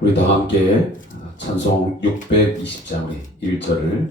우리 다 함께 찬송 620장 우리 1절을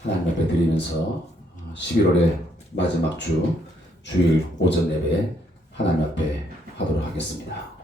하나님 앞에 드리면서 11월의 마지막 주 주일 오전 예배 하나님 앞에 하도록 하겠습니다.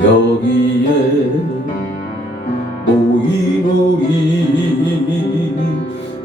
여기에 모인 우리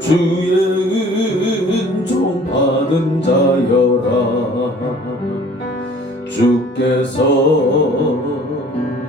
주의 은총 받은 자여라. 주께서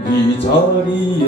이 자리에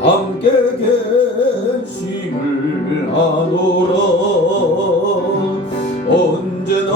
함께 계심을 아노라. 언제나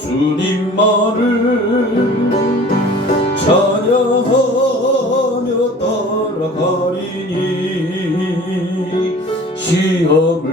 주님만을 찬양하며 따라가리니 시험을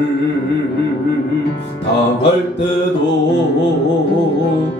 당할 때도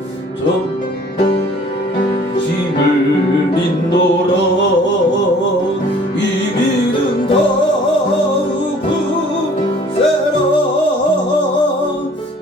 정심을 믿노라. 이 믿음 더욱 굳세라.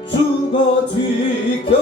주가 지켜주신다.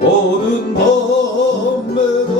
모든 밤에도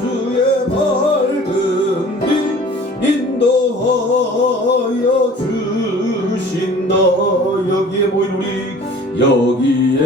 주의 밝은 빛 인도하여 주신다. 여기에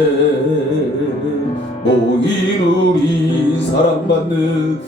모인 우리 사랑받는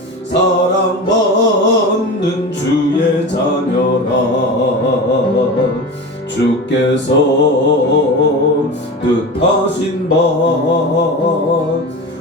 주의 자녀라. 주께서 뜻하신 바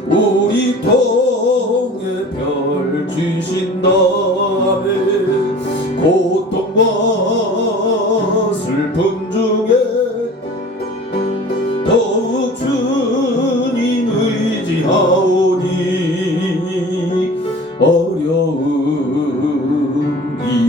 우리 통에 펼치신다. 아멘. 고통과 슬픔 중에 더욱 주님 의지하오니 어려움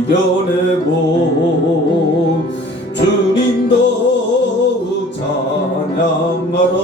이겨내고 주님 더욱 찬양하라.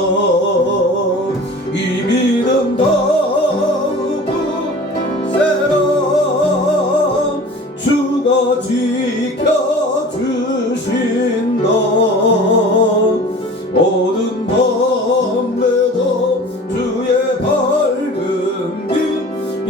이 믿음 더욱 굳세라. 주가 지켜주신다. 모든 밤에도 주의 밝은 빛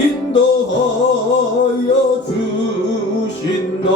인도하여 주신다.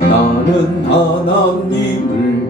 나는 하나님을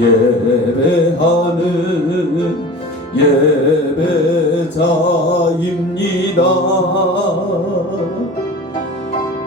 예배하는 예배자입니다.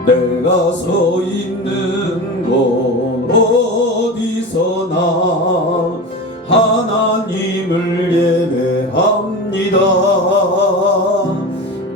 내가 서 있는 곳 어디서나 하나님을 예배합니다.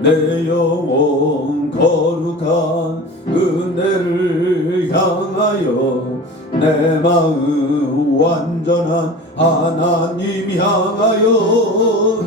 내 영혼 거룩한 은혜를 향하여 내 마음 완전한 하나님 향하여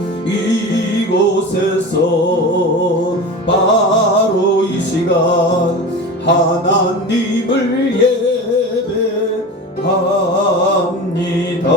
이곳에서 바로 이 시간 하나님을 예배합니다.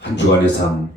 한 주간의 삶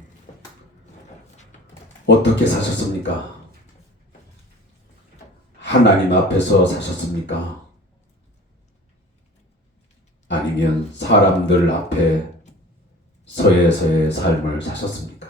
어떻게 사셨습니까? 하나님 앞에서 사셨습니까? 아니면 사람들 앞에 서서의 삶을 사셨습니까?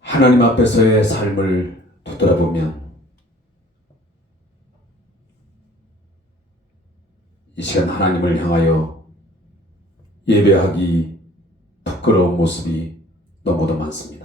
하나님 앞에서의 삶을 되돌아보면 이 시간 하나님을 향하여 예배하기 부끄러운 모습이 너무도 많습니다.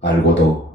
알고도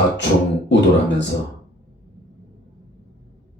좌충우돌하면서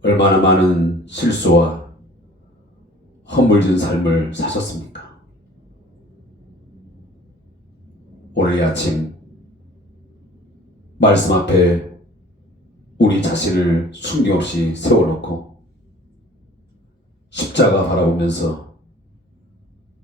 얼마나 많은 실수와 허물진 삶을 사셨습니까? 오늘 이 아침 말씀 앞에 우리 자신을 숨김없이 세워놓고 십자가 바라보면서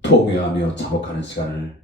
통회하며 자복하는 시간을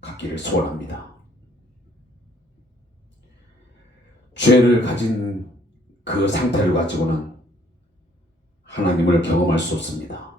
갖기를 소원합니다. 죄를 가진 그 상태를 가지고는 하나님을 경험할 수 없습니다.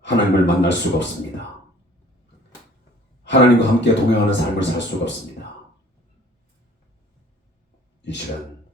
하나님을 만날 수가 없습니다. 하나님과 함께 동행하는 삶을 살 수가 없습니다. 이 시간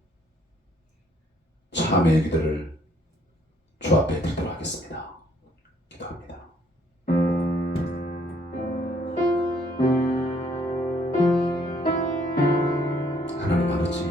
참회의 기도를 주 앞에 드리도록 하겠습니다. 기도합니다. 하나님 아버지,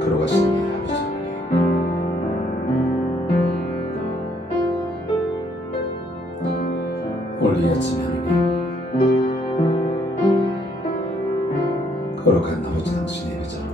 걸어가시는 나의 아버지 하나님, 오늘 이 아침에 하나님 거룩한 아버지 당신의 예배자로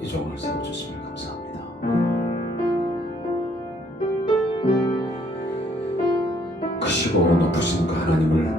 이 종을 세워주심을 감사합니다. 크시고 높으신 그 하나님을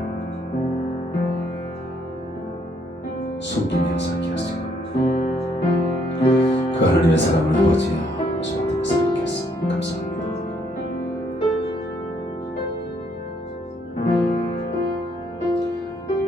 숨기며 살게 하시고 그 하나님의 사랑을 아버지야 저한테 살게 하시니 감사합니다.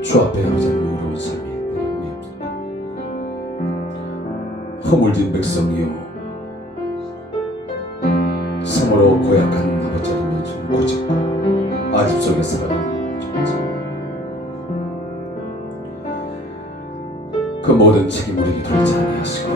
주 앞에 아버지 하나님 어려운 삶이 허물진 백성이요 성으로 고약한 아버지 하나님의 좀 고집과 아집 속에 살아가는 그 모든 책임 우리에게 돌리지 아니하시고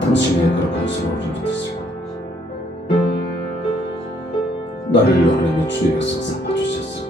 당신의 거룩한 손으로 우리를 드시고 나를 하나님의 주의 백성 삼아주셔서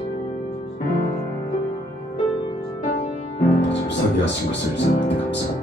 지금 서게 하신 것을 생각할 때 감사합니다.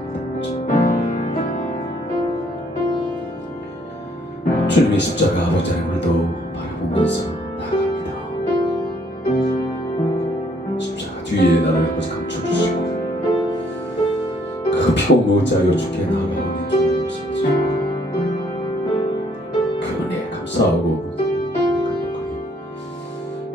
주님의 십자가 아버지 하나님을도 바라보면서 나아갑니다. 십자가 뒤에 나를 아버지 감춰주시고 그 피 의지하여 주께 나아가오니 주님 오소서. 그 은혜에 감사하고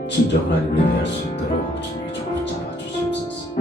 진정 하나님을 예배할 수 있도록 주님이 종을 잡아주시옵소서.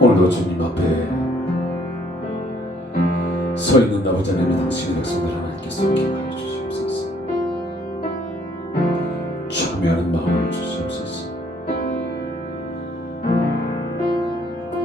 오늘도 주님 앞에 서 있는 아버지 하나님 당신의 백성들 하나님께 섬기게 주시옵소서. 참여하는 마음을 주시옵소서.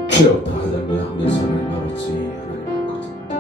죄 없다 하자며 하면서 하나님 아버지 하나님의 거듭날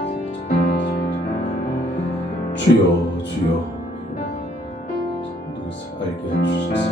주여 주여 누구서 알게 해주셔서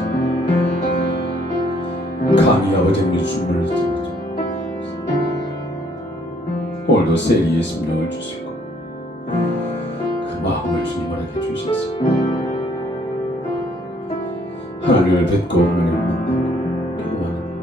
감히 아버지의 주님을 오늘도 세리의 심령을 주시고 그 마음을 주님에게 주셔서 하나님을 뵙고 하나님을 만나고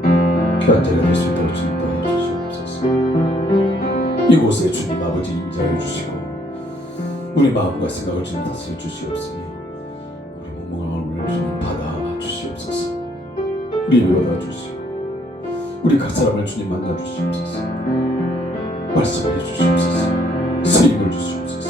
교환하는 귀한 자가 될 수 있도록 주님 도와주시옵소서. 이곳에 주님 아버지 임자해 주시고 우리 마음과 생각을 주님 다스려 주시옵시니 우리 몸을 주님 받아 주시옵소서. 우리 예배 받아 주시고 우리 각 사람을 주님 만나 주시옵소서. 말씀해 주시옵소서. 쓰임을 주시옵소서.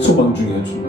소망 중에 주님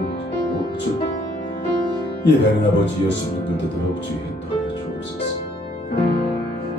예배하는 아버지 여신분들 되도록 주의 인도하여 주옵소서.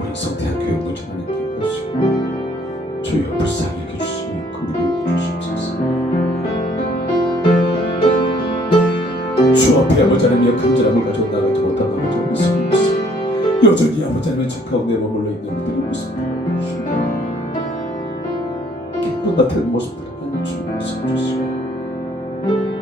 우리 성태한 교회 공동체 하나님께 하시고 주여 불쌍히 여겨주시며 긍휼히 여겨주시옵소서. 주 앞에 아버지 하나님의 간절함을 가지고 나가지 못한 아버지 하나님의 성도로서 여전히 아버지 하나님의 저 가운데 머물러 있는 그들의 모습을 기쁜 같은 모습을 하나님 주님 서주시고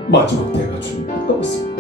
마지막 때가 주님 나왔습니다.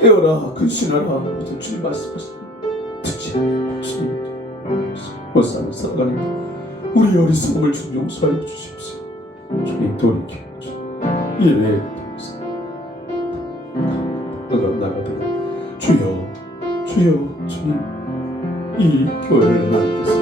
깨어라 근신하라 아버지 주님 말씀하시니 듣지 않고 주님 벌써 살아가는 우리 어리석음을 주님 용서하여 주십시오. 주님 돌이켜 예배에 너가 나가되고 주여 주여 주님 이 교회를 하나님께서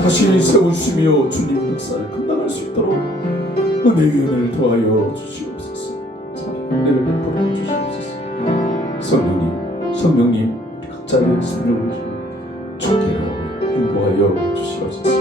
다시 세워주시며 주님 역사를 감당할 수 있도록 은혜를 더하여 주시옵소서. 은혜를 베풀어 주시옵소서. 성령님 우리 각자의 심령을 주께로 인도하여 주시옵소서.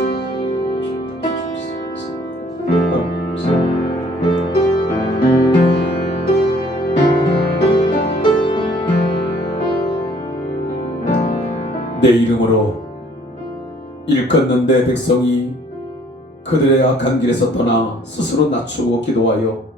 내 이름으로 일컫는 내 백성이 그들의 악한 길에서 떠나 스스로 낮추고 기도하여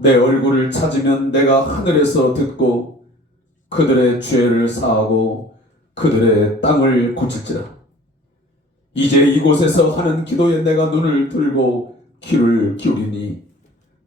내 얼굴을 찾으면 내가 하늘에서 듣고 그들의 죄를 사하고 그들의 땅을 고칠지라. 이제 이곳에서 하는 기도에 내가 눈을 들고 귀를 기울이니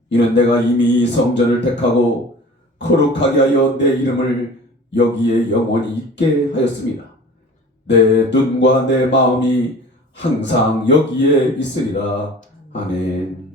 이는 내가 이미 성전을 택하고 거룩하게 하여 내 이름을 여기에 영원히 있게 하였습니다. 내 눈과 내 마음이 항상 여기에 있으리라. 아멘.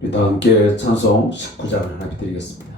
우리 다 함께 찬송 19장을 하나 드리겠습니다.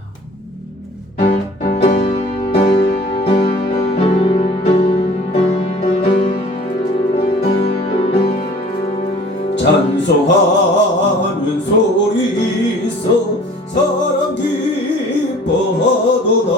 찬송하는 소리 있어 사람 기뻐하도다.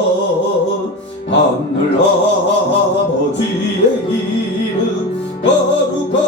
하늘 아버지의 이름 거룩하도다.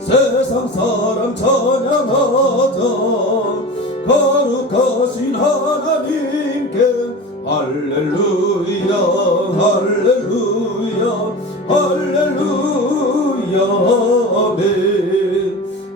세상 사람 찬양하자. 거룩하신 하나님께 할렐루야 할렐루야 할렐루야 아멘.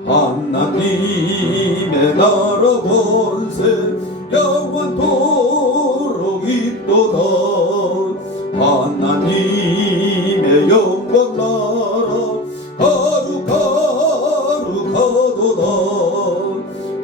하나님의 나라 권세 영원토록 있도다. 하나님의 영광 나라 거룩하도다.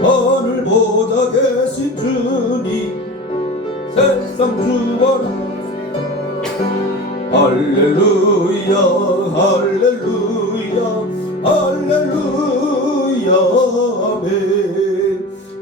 하늘 보좌 계신 주님 세상 주원 할렐루야 할렐루야 할렐루야 아멘.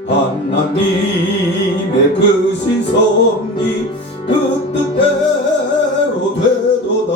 하나님의 크신 섭리 그 뜻대로 되도다.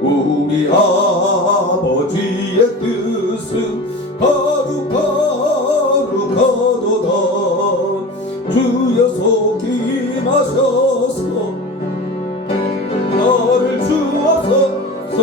우리 아버지의 뜻은 거룩하도다. 주여 속히 임하셔서 너를 주옵소서.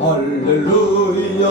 할렐루야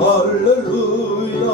할렐루야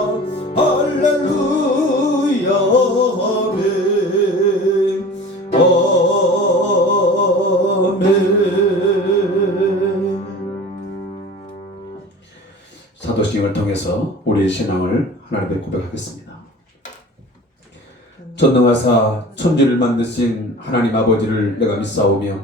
할렐루야 아멘 아멘. 사도행을 통해서 우리의 신앙을 하나님 앞에 고백하겠습니다. 전능하사 천지를 만드신 하나님 아버지를 내가 믿사오며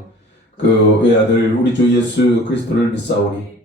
그 외아들 우리 주 예수 그리스도를 믿사오니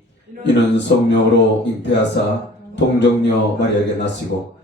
이는 성령으로 잉태하사 동정녀 마리아에게 나시고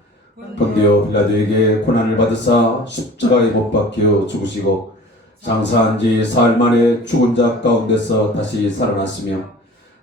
본디오 빌라도에게 고난을 받으사 십자가에 못 박혀 죽으시고 장사한 지 사흘 만에 죽은 자 가운데서 다시 살아났으며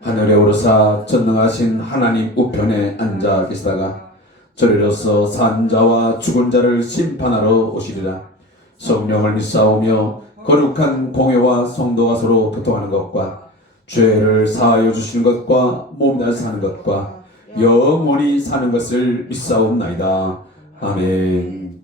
하늘에 오르사 전능하신 하나님 우편에 앉아 계시다가 저리로서 산 자와 죽은 자를 심판하러 오시리라. 성령을 믿사오며 거룩한 공회와 성도가 서로 교통하는 것과 죄를 사하여 주시는 것과 몸날 사는 것과 영원히 사는 것을 믿사옵나이다. 아멘.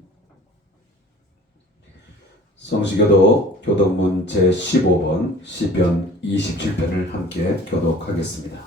성시교독 교독문 제15번 시편 27편을 함께 교독하겠습니다.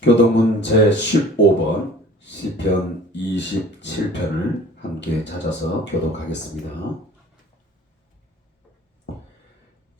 교독문 제15번 시편 27편을 함께 찾아서 교독하겠습니다.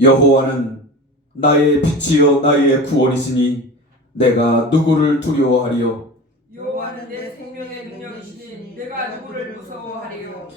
여호와는 나의 빛이요 나의 구원이시니 내가 누구를 두려워하리요. 여호와는 내 생명의 능력이시니 내가 누구를 무서워하리요.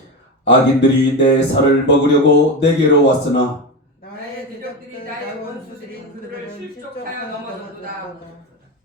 악인들이 내 살을 먹으려고 내게로 왔으나 나의 대적들이 나의 원수들이 그들을 실족하여 넘어졌도다.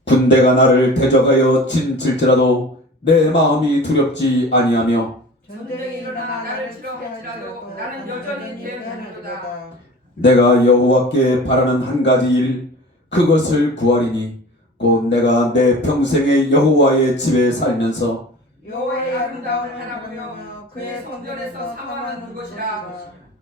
군대가 나를 대적하여 친칠지라도 내 마음이 두렵지 아니하며 전쟁이 일어나 나를 치러 할지라도 나는 여전히 대응하는도다. 내가 여호와께 바라는 한 가지 일 그것을 구하리니 곧 내가 내 평생의 여호와의 집에 살면서 여호와의 아름다운 하나고요 그의 성전에서 사망하는 것이라.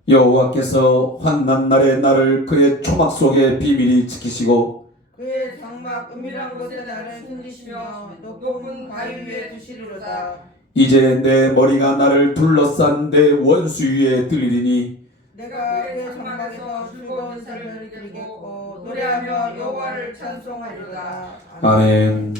여호와께서 환난 날에 나를 그의 초막 속에 비밀히 지키시고 그의 장막 은밀한 곳에 나를 숨기시며 높은 바위 위에 두시리로다. 이제 내 머리가 나를 둘러싼 내 원수 위에 들리리니 내가 그의 장막에서 즐거운 삶을 드리겠고 노래하며 여호와를 찬송하리로다. 아멘.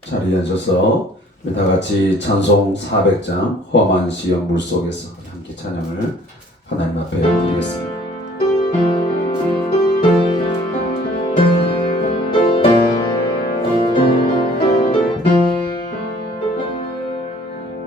자리에 앉아서 우리 다 같이 찬송 400장 험한 시험 물속에서 함께 찬양을 하나님 앞에 드리겠습니다.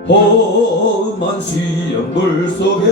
험한 시험 물속에서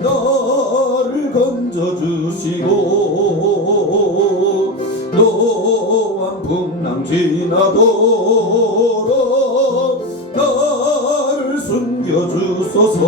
나를 건져주시고 또한 풍랑 지나도록 나를 숨겨주소서.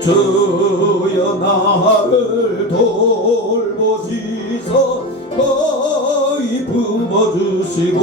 주여 나를 돌보시서 거의 품어주시고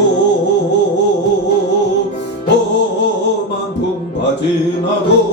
험한 풍파 지나도록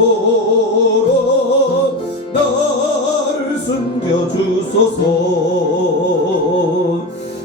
나를 숨겨주소서.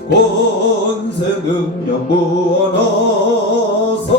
권세 능력 무한하사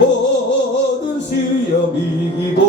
모든 시험 이기고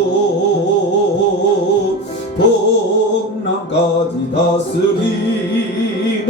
풍랑까지 다스리는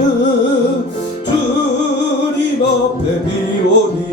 주님 앞에 비오니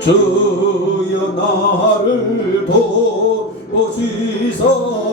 주여 나를 돌보시사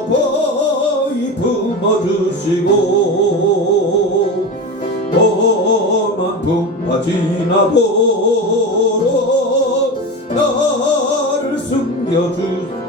거의 품어주시고 험한 풍파 지나도록 나를 숨겨주시고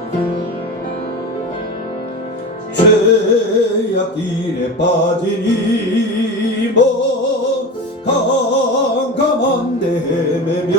죄악길에 빠지니 뭐 깜깜한데 헤매며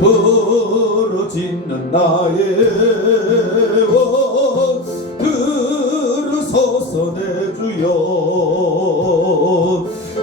부르짖는 나의 원 들으소서 내 주여.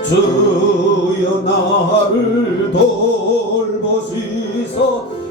주여 나를 돌보시서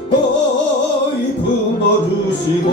거의 품어주시고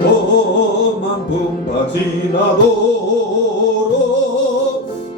험한 풍파 지나도록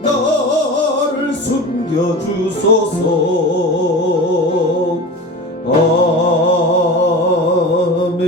나를 숨겨주소서. 아멘.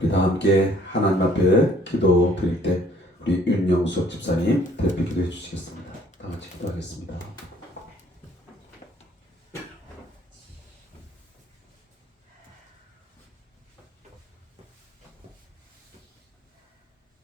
우리 다 함께 하나님 앞에 기도 드릴 때 우리 윤영숙 집사님 대표 기도해 주시겠습니다. 다 같이 기도하겠습니다.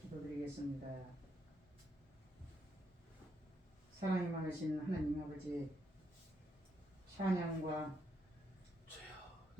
기도드리겠습니다. 사랑이 많으신 하나님 아버지, 찬양과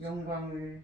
영광을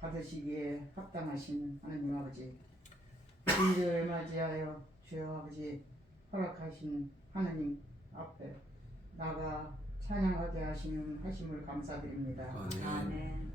받으시기에 합당하신 하나님 아버지, 주일을 맞이하여 주여 아버지 허락하신 하나님 앞에 나가 찬양하게 하심을 감사드립니다. 아멘.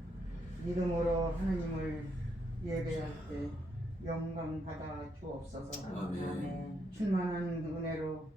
믿음으로 하나님을 예배할 때 영광 받아 주옵소서. 아멘. 충만한 은혜로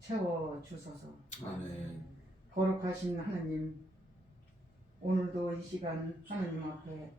채워 주소서. 아멘. 거룩하신 하나님, 오늘도 이 시간 하나님 앞에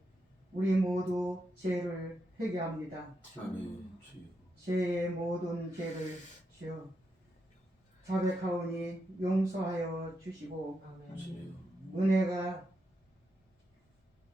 우리 모두 죄를 회개합니다. 아멘. 죄의 모든 죄를 주여 자백하오니 용서하여 주시고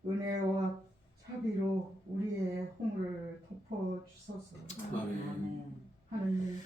은혜와 자비로 우리의 허물을 덮어 주소서. 아멘. 하나님,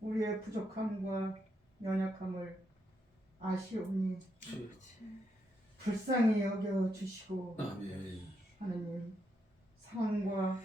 우리의 부족함과 연약함을 아시오니 불쌍히 여겨 주시고 아멘. 하나님, 사랑과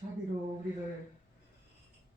자비로 우리를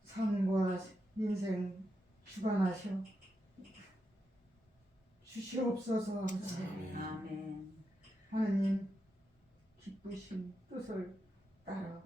삶과 인생 주관하셔 주시옵소서. 아멘. 하나님, 기쁘신 뜻을 따라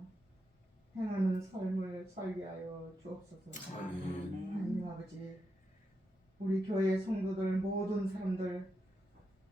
행하는 삶을 살게 하여 주옵소서. 아멘. 하나님 아버지, 우리 교회 성도들 모든 사람들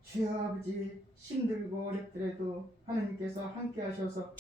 주여 아버지 힘들고 어렵더라도 하나님께서 함께 하셔서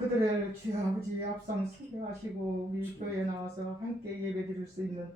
그들을 주여 아버지 앞장서게 하시고 우리 교회에 나와서 함께 예배드릴 수 있는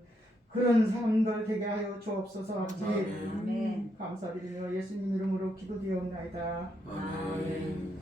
그런 사람들 되게 하여 주옵소서. 아버지 아멘. 감사드리며 예수님 이름으로 기도드리옵나이다. 아멘.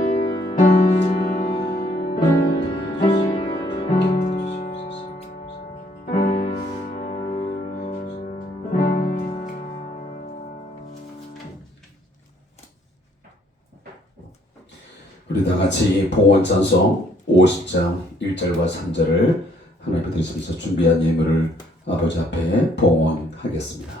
우리 다 같이 봉헌 찬송 50장 1절과 3절을 하나님 앞에 드리면서 준비한 예물을 아버지 앞에 봉헌하겠습니다.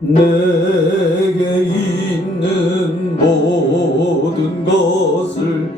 내게 있는 모든 것을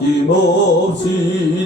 아낌없이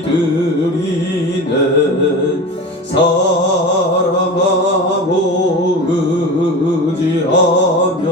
드리네. 사랑하고 의지하며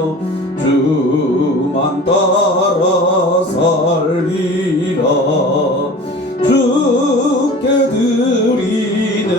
주만 따라 살리라. 주께 드리네.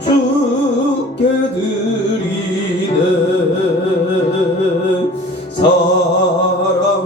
주께 드리네. 사랑하는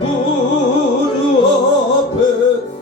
구주 앞에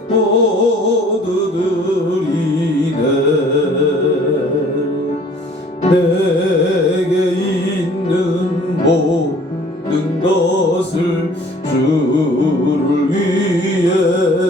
모두 드리네. 내게 있는 모든 것을 주를 위해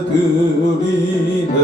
드리네.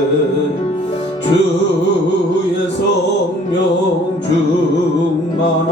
주의 성령 충만하게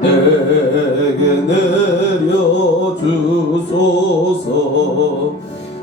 내게 내려주소서.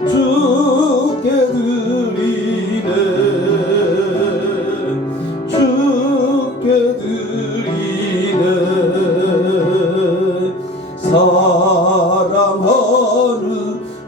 주께 드리네. 주께 드리네. 사랑하는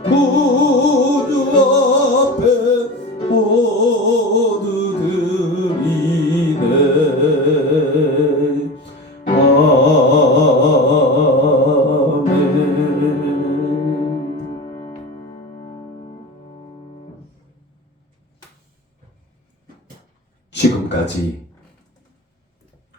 구주 앞에 모두 드리네. 아멘. 지금까지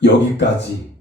여기까지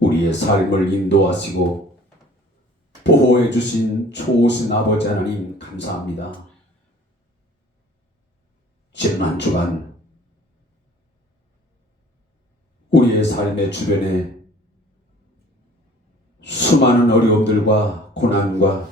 우리의 삶을 인도하시고 보호해 주신 좋으신 아버지 하나님 감사합니다. 지난 한 주간 우리의 삶의 주변에 수많은 어려움들과 고난과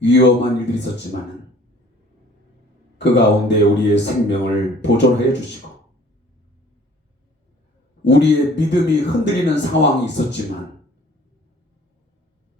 위험한 일들이 있었지만 그 가운데 우리의 생명을 보존하여 주시고 우리의 믿음이 흔들리는 상황이 있었지만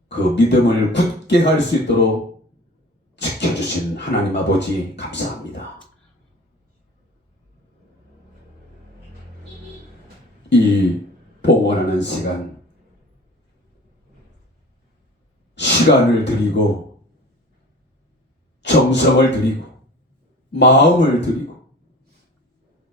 그 믿음을 굳게 할 수 있도록 지켜주신 하나님 아버지 감사합니다. 이 봉헌하는 시간을 드리고 정성을 드리고 마음을 드리고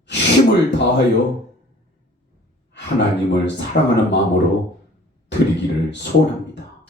힘을 다하여 하나님을 사랑하는 마음으로 드리기를 소원합니다.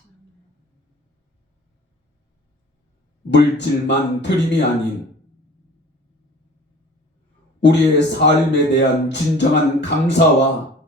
물질만 드림이 아닌 우리의 삶에 대한 진정한 감사와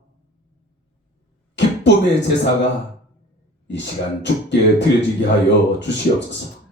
기쁨의 제사가 이 시간 주께 드려지게 하여 주시옵소서.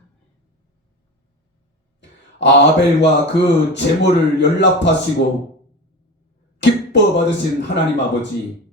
아벨과 그 제물을 연락하시고 기뻐 받으신 하나님 아버지,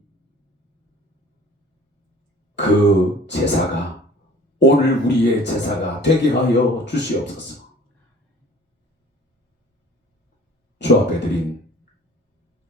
그 제사가 오늘 우리의 제사가 되게 하여 주시옵소서. 주 앞에 드린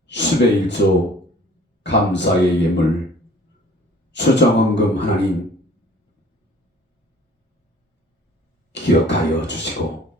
10의 1조 감사의 예물 수정헌금 하나님 기억하여 주시고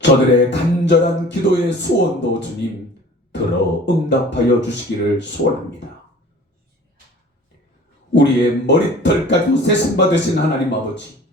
저들의 간절한 기도의 소원도 주님 들어 응답하여 주시기를 소원합니다. 우리의 머리털까지도 세심받으신 하나님 아버지,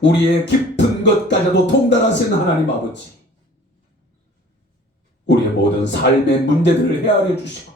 우리의 깊은 것까지도 통달하신 하나님 아버지, 우리의 모든 삶의 문제들을 헤아려 주시고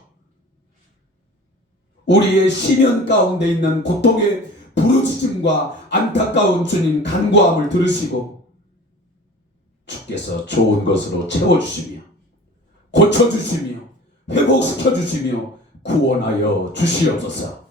우리의 시련 가운데 있는 고통의 부르짖음과 안타까운 주님 간구함을 들으시고 주께서 좋은 것으로 채워주시며 고쳐주시며 회복시켜주시며 구원하여 주시옵소서.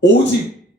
오직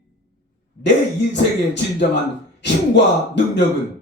내 인생의 진정한 힘과 능력은,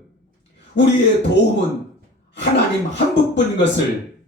우리의 도움은 하나님 한 분뿐인 것을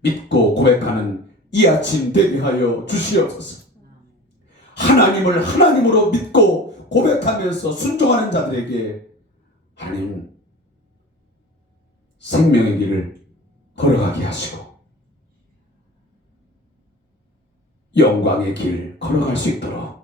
믿고 고백하는 이 아침 되게 하여 주시옵소서. 하나님을 하나님으로 믿고 고백하면서 순종하는 자들에게 하나님 생명의 길을 걸어가게 하시고 영광의 길 걸어갈 수 있도록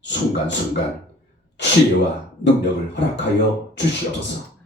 순간순간 지혜와 능력을 허락하여 주시옵소서.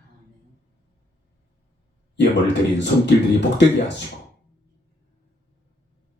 예물을 드린 손길들이 복되게 하시고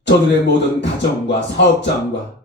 저들의 모든 가정과 사업장과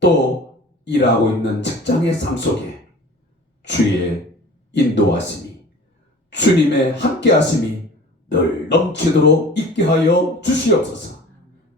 또 일하고 있는 직장의 삶 속에 주의 인도하심이, 주님의 함께하심이 늘 넘치도록 있게 하여 주시옵소서.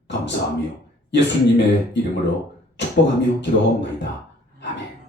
감사하며 예수님의 이름으로 축복하며 기도하옵나이다. 아멘.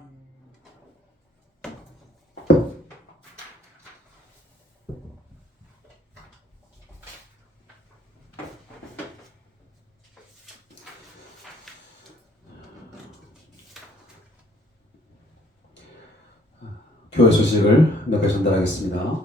교회 소식을 몇 가지 전달하겠습니다.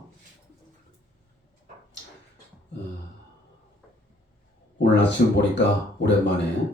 오늘 아침 보니까 오랜만에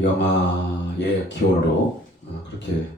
영하의 기온으로 그렇게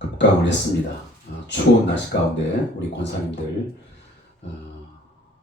급강을 했습니다. 추운 날씨 가운데 우리 권사님들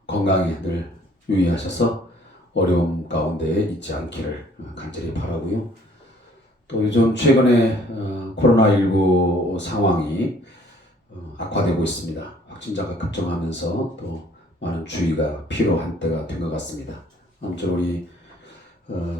건강에 늘 유의하셔서 어려움 가운데 있지 않기를 간절히 바라고요. 또 요즘 최근에 코로나19 상황이 악화되고 있습니다. 확진자가 급증하면서 또 많은 주의가 필요한 때가 된 것 같습니다. 아무쪼록 우리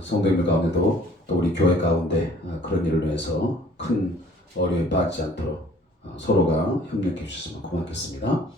성도님들 가운데도 또 우리 교회 가운데 그런 일을 위해서 큰 어려움에 빠지지 않도록 서로가 협력해 주셨으면 고맙겠습니다.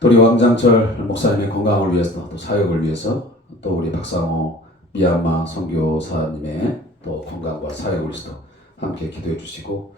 또 우리 왕장철 목사님의 건강을 위해서 또 사역을 위해서 또 우리 박상호 미얀마 선교사님의 또 건강과 사역을 위해서 함께 기도해 주시고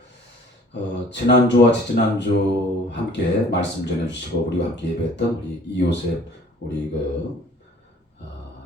지난주와 지지난주 함께 말씀 전해 주시고 우리와 함께 예배했던 우리 이요셉 우리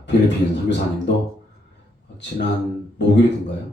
필리핀 선교사님도 지난 목요일인가요?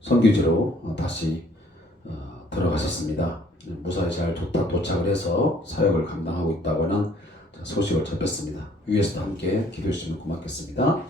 선교지로 다시 들어가셨습니다. 무사히 잘 도착을 해서 사역을 감당하고 있다고는 소식을 접했습니다. 위에서도 함께 기도해 주시면 고맙겠습니다.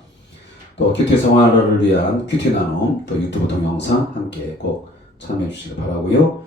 또 큐티 생활을 위한 큐티 나눔 또 유튜브 동영상 함께 꼭 참여해 주시길 바라고요.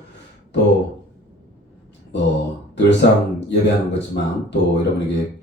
또 늘상 예배하는 거지만 또 여러분에게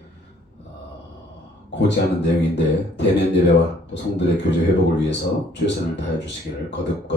고지하는 내용인데 대면 예배와 또 성도의 교제 회복을 위해서 최선을 다해 주시기를 거듭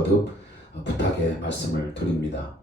부탁의 말씀을 드립니다.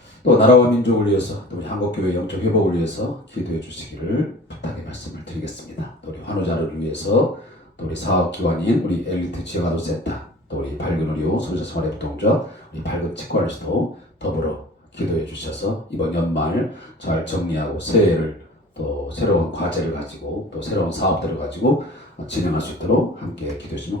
또 나라와 민족을 위해서 또 우리 한국교회 영적 회복을 위해서 기도해 주시기를 부탁의 말씀을 드리겠습니다. 또 우리 환우자를 위해서 또 우리 사업기관인 우리 엘리트 지역아동센터 또 우리 밝은 의료 소유자생활협동조 우리 밝은 치과를도 더불어 기도해 주셔서 이번 연말 잘 정리하고 새해를 또 새로운 과제를 가지고 또 새로운 사업들을 가지고 진행할 수 있도록 함께 기도해 주시면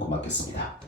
고맙겠습니다.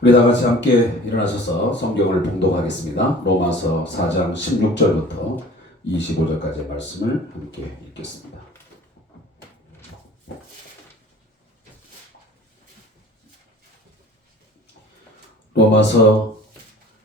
우리 다 같이 함께 일어나셔서 성경을 봉독하겠습니다. 로마서 4장 16절부터 25절까지의 말씀을 함께 읽겠습니다. 로마서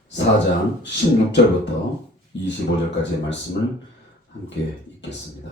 4장 16절부터 25절까지의 말씀을 함께 읽겠습니다.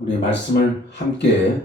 우리 말씀을 함께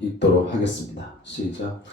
읽도록 하겠습니다. 시작.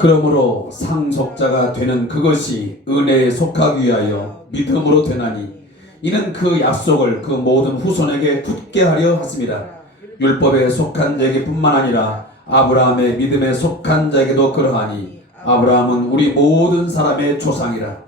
그러므로 상속자가 되는 그것이 은혜에 속하기 위하여 믿음으로 되나니 이는 그 약속을 그 모든 후손에게 굳게 하려 하심이라. 율법에 속한 자에게뿐만 아니라 아브라함의 믿음에 속한 자에게도 그러하니 아브라함은 우리 모든 사람의 조상이라.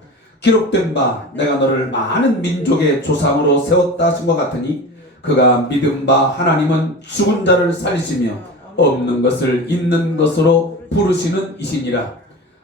기록된 바 내가 너를 많은 민족의 조상으로 세웠다 하신 것 같으니 그가 믿은 바 하나님은 죽은 자를 살리시며 없는 것을 있는 것으로 부르시는 이시니라.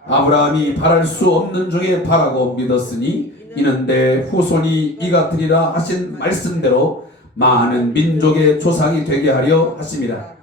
아브라함이 바랄 수 없는 중에 바라고 믿었으니 이는 내 후손이 이같으리라 하신 말씀대로 많은 민족의 조상이 되게 하려 하심이라.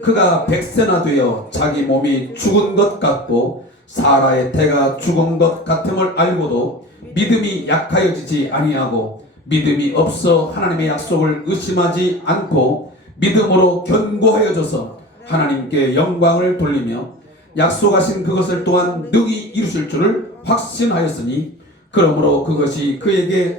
그가 100세나 되어 자기 몸이 죽은 것 같고 사라의 태가 죽은 것 같음을 알고도 믿음이 약하여지지 아니하고 믿음이 없어 하나님의 약속을 의심하지 않고 믿음으로 견고하여져서 하나님께 영광을 돌리며 약속하신 그것을 또한 능히 이루실 줄을 확신하였으니 그러므로 그것이 그에게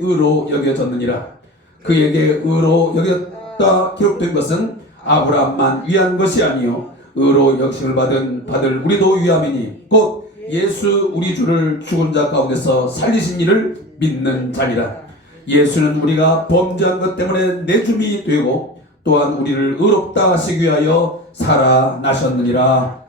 의로 여겨졌느니라. 그에게 의로 여겼다 기록된 것은 아브라함만 위한 것이 아니요 의로 역식을 받을 우리도 위함이니 곧 예수 우리 주를 죽은 자 가운데서 살리신 이를 믿는 자니라. 예수는 우리가 범죄한 것 때문에 내줌이 되고 또한 우리를 의롭다 하시기 위하여 살아나셨느니라.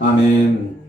아멘.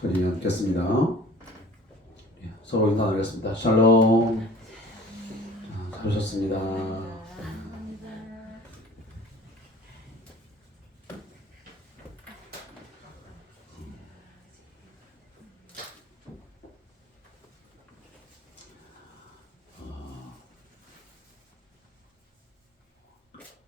저리 앉겠습니다. 서로 인사 나누겠습니다. 샬롬. 잘 오셨습니다.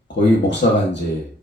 거의 목사가 이제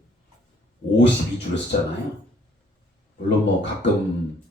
52주를 쓰잖아요. 물론 뭐 가끔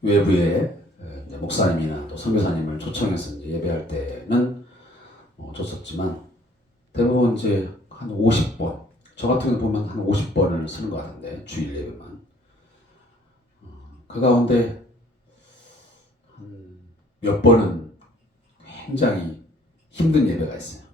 외부에 이제 목사님이나 또 선교사님을 초청해서 이제 예배할 때는 줬었지만 대부분 이제 한 50번, 저 같은 경우 보면 한 50번을 쓰는 것 같은데 주일 예배만. 그 가운데 한 몇 번은 굉장히 힘든 예배가 있어요.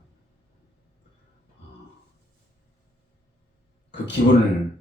그 기분을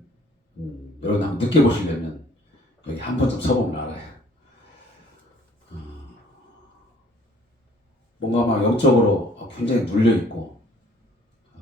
여러분 한번 느껴보시려면 여기 한 번쯤 서보면 알아요. 뭔가 막 영적으로 굉장히 눌려있고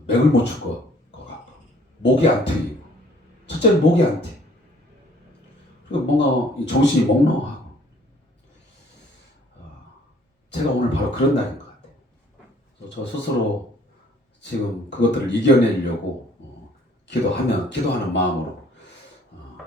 맥을 못 출 것 같고 목이 안 트이고, 첫째는 목이 안 트이고 그리고 뭔가 정신이 몽롱하고, 제가 오늘 바로 그런 날인 것 같아요. 그래서 저 스스로 지금 그것들을 이겨내려고 기도하는 마음으로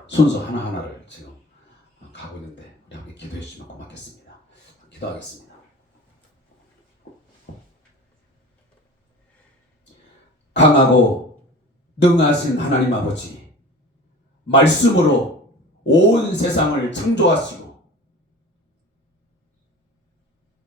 순서 하나하나를 지금 가고 있는데 우리 함께 기도해 주시면 고맙겠습니다. 기도하겠습니다. 강하고 능하신 하나님 아버지, 말씀으로 온 세상을 창조하시고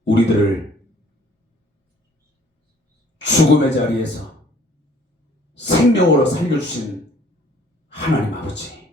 우리들을 죽음의 자리에서 생명으로 살려주신 하나님 아버지,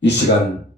이 시간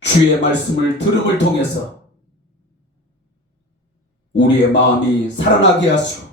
주의 말씀을 들음을 통해서 우리의 마음이 살아나게 하시고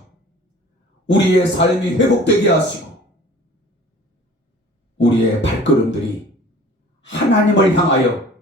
우리의 삶이 회복되게 하시고 우리의 발걸음들이 하나님을 향하여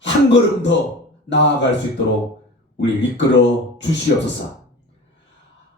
한 걸음 더 나아갈 수 있도록 우리를 이끌어 주시옵소서.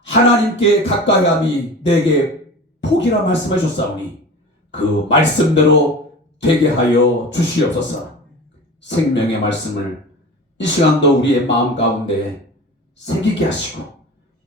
하나님께 가까이함이 내게 복이라 말씀해 주셨사오니 그 말씀대로 되게 하여 주시옵소서. 생명의 말씀을 이 시간도 우리의 마음 가운데 새기게 하시고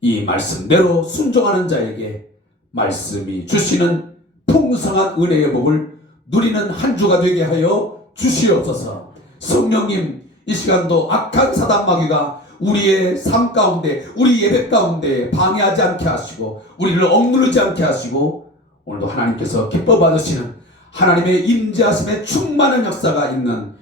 이 말씀대로 순종하는 자에게 말씀이 주시는 풍성한 은혜의 복을 누리는 한 주가 되게 하여 주시옵소서. 성령님, 이 시간도 악한 사단 마귀가 우리의 삶 가운데, 우리 예배 가운데 방해하지 않게 하시고 우리를 억누르지 않게 하시고 오늘도 하나님께서 기뻐 받으시는 하나님의 임재하심의 충만한 역사가 있는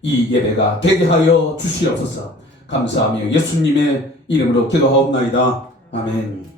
이 예배가 되게 하여 주시옵소서. 감사하며 예수님의 이름으로 기도하옵나이다. 아멘.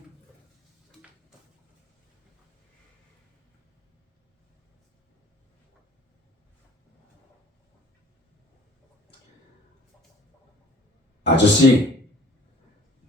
아저씨,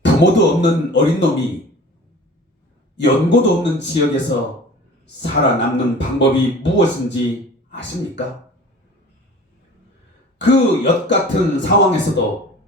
부모도 없는 어린 놈이 연고도 없는 지역에서 살아남는 방법이 무엇인지 아십니까? 그 엿 같은 상황에서도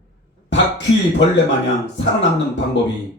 바퀴벌레 마냥 살아남는 방법이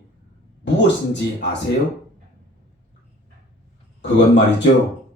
무엇인지 아세요? 그건 말이죠,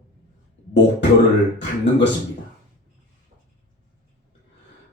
목표를 갖는 것입니다.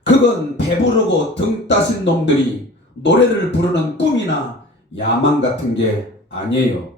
그 그건 배부르고 등 따신 놈들이 노래를 부르는 꿈이나 야망 같은 게 아니에요.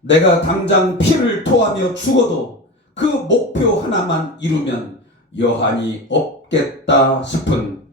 내가 당장 피를 토하며 죽어도 그 목표 하나만 이루면 여한이 없겠다 싶은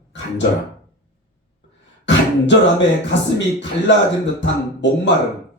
간절함에 가슴이 갈라진 듯한 목마름,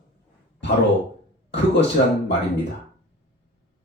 바로 그것이란 말입니다.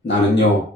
나는요,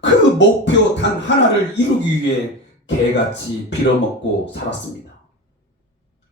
그 목표 단 하나를 이루기 위해 개같이 빌어먹고 살았습니다.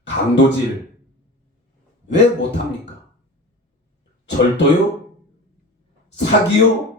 강도질 왜 못합니까? 절도요? 사기요?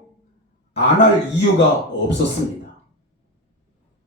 안 할 이유가 없었습니다.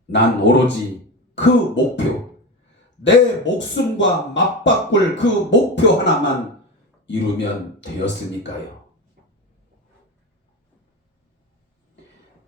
난 오로지 그 목표, 내 목숨과 맞바꿀 그 목표 하나만 이루면 되었으니까요.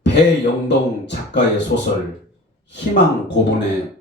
배영동 작가의 소설 희망 고문에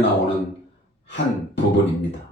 나오는 한 부분입니다.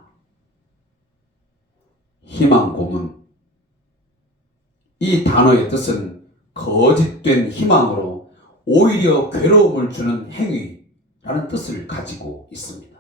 희망 고문. 이 단어의 뜻은 거짓된 희망으로 오히려 괴로움을 주는 행위라는 뜻을 가지고 있습니다.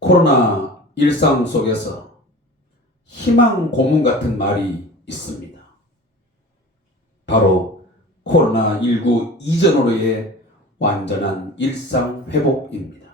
코로나 일상 속에서 희망 고문 같은 말이 있습니다. 바로 코로나19 이전으로의 완전한 일상 회복입니다.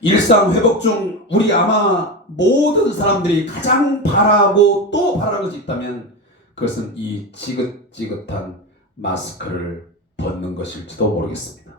일상 회복 중 우리 아마 모든 사람들이 가장 바라고 또 바라는 것이 있다면 그것은 이 지긋지긋한 마스크를 벗는 것일지도 모르겠습니다.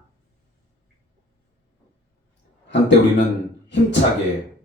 한때 우리는 힘차게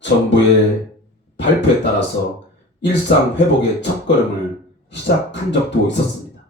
정부의 발표에 따라서 일상 회복의 첫걸음을 시작한 적도 있었습니다.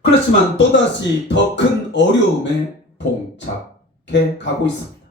그렇지만 또다시 더 큰 어려움에 봉착해 가고 있습니다.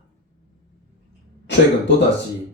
최근 또다시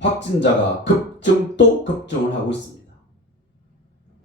확진자가 급증을 하고 있습니다.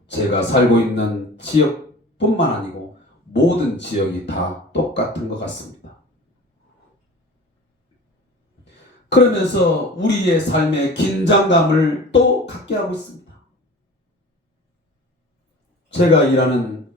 제가 살고 있는 지역뿐만 아니고 모든 지역이 다 똑같은 것 같습니다. 그러면서 우리의 삶의 긴장감을 또 갖게 하고 있습니다. 제가 일하는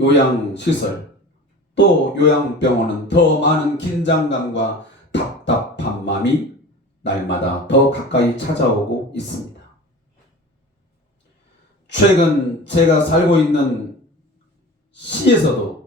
요양시설, 또 요양병원은 더 많은 긴장감과 답답한 마음이 날마다 더 가까이 찾아오고 있습니다. 최근 제가 살고 있는 시에서도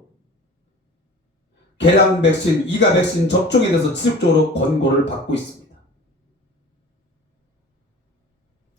계량 백신, 이가 백신 접종에 대해서 지속적으로 권고를 받고 있습니다.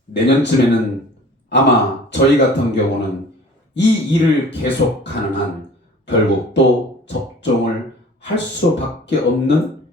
내년쯤에는 아마 저희 같은 경우는 이 일을 계속하는 한 결국 또 접종을 할 수밖에 없는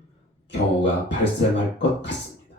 경우가 발생할 것 같습니다.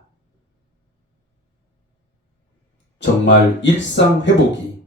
정말 일상 회복이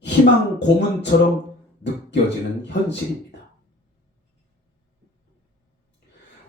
희망 고문처럼 느껴지는 현실입니다.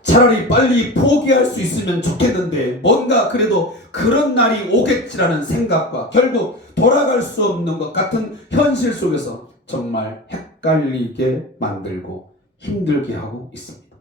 차라리 빨리 포기할 수 있으면 좋겠는데 뭔가 그래도 그런 날이 오겠지라는 생각과 결국 돌아갈 수 없는 것 같은 현실 속에서 정말 헷갈리게 만들고 힘들게 하고 있습니다.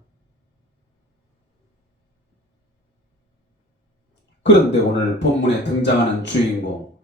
그런데 오늘 본문에 등장하는 주인공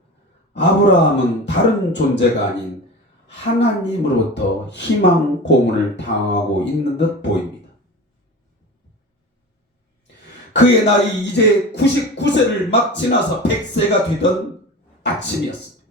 아브라함은 다른 존재가 아닌 하나님으로부터 희망 고문을 당하고 있는 듯 보입니다. 그의 나이 이제 99세를 막 지나서 100세가 되던 아침이었습니다.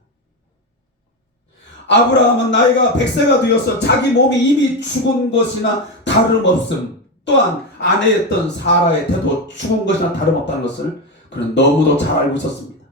아브라함은 나이가 100세가 되어서 자기 몸이 이미 죽은 것이나 다름없음, 또한 아내였던 사라의 태도 죽은 것이나 다름없다는 것을 그는 너무도 잘 알고 있었습니다.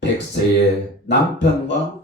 100세의 남편과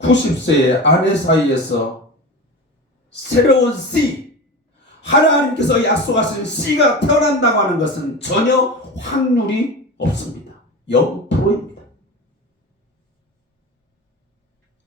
90세의 아내 사이에서 새로운 씨, 하나님께서 약속하신 씨가 태어난다고 하는 것은 전혀 확률이 없습니다. 0%입니다.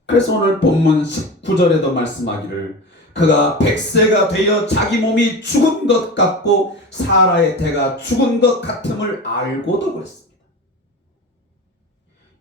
그래서 오늘 본문 19절에도 말씀하기를 그가 100세가 되어 자기 몸이 죽은 것 같고 사라의 태가 죽은 것 같음을 알고도 그랬습니다.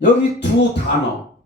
여기 두 단어,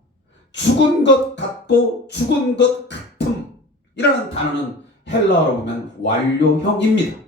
죽은 것 같고 죽은 것 같음이라는 단어는 헬라어로 보면 완료형입니다.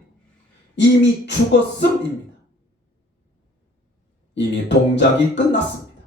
이미 죽었음입니다. 이미 동작이 끝났습니다.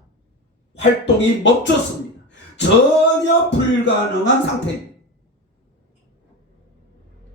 활동이 멈췄습니다. 전혀 불가능한 상태입니다.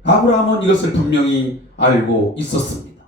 아브라함은 이것을 분명히 알고 있었습니다.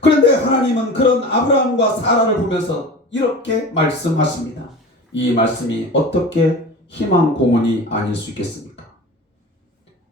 그런데 하나님은 그런 아브라함과 사라를 보면서 이렇게 말씀하십니다. 이 말씀이 어떻게 희망 고문이 아닐 수 있겠습니까?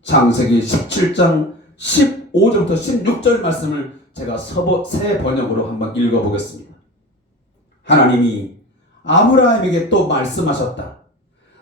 창세기 17장 15절부터 16절 말씀을 제가 새 번역으로 한번 읽어보겠습니다. 하나님이 아브라함에게 또 말씀하셨다.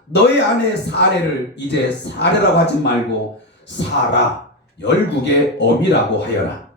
너의 아내 사레를 이제 사레라고 하지 말고 사라, 열국의 어미라고 하여라.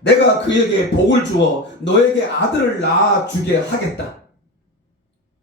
내가 그에게 복을 주어 너에게 아들을 낳아주게 하겠다.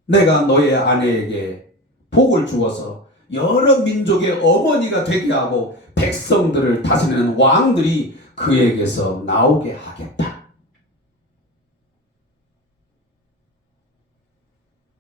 내가 너의 아내에게 복을 주어서 여러 민족의 어머니가 되게 하고 백성들을 다스리는 왕들이 그에게서 나오게 하겠다.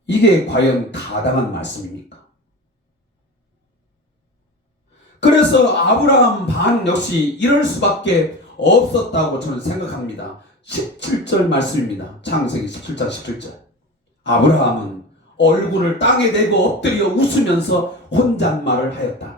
이게 과연 타당한 말씀입니까? 그래서 아브라함 반 역시 이럴 수밖에 없었다고 저는 생각합니다. 17절 말씀입니다. 창세기 17장 17절. 아브라함은 얼굴을 땅에 대고 엎드려 웃으면서 혼잣말을 하였다.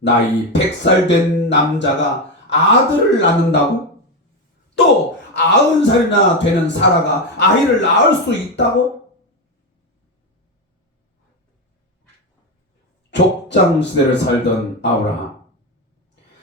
나이 100살 된 남자가 아들을 낳는다고? 또 90살이나 되는 사라가 아이를 낳을 수 있다고? 족장 시대를 살던 아브라함,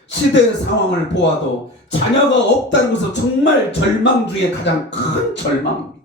시대의 상황을 보아도 자녀가 없다는 것은 정말 절망 중에 가장 큰 절망입니다.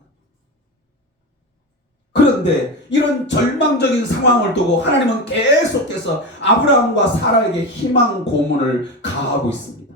그런데 이런 절망적인 상황을 두고 하나님은 계속해서 아브라함과 사라에게 희망 고문을 가하고 있습니다.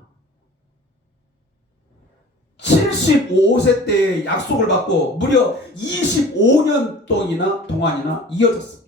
75세 때의 약속을 받고 무려 25년 동안이나 이어졌습니다.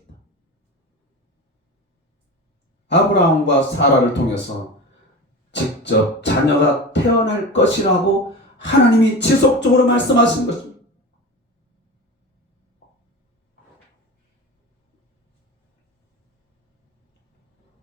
아브라함과 사라를 통해서 직접 자녀가 태어날 것이라고 하나님이 지속적으로 말씀하신 것입니다.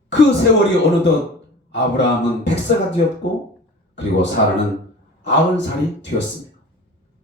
그 세월이 어느덧 아브라함은 100세가 되었고 그리고 사라는 90살이 되었습니다.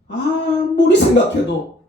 아무리 생각해도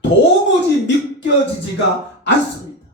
도무지 믿겨지지가 않습니다.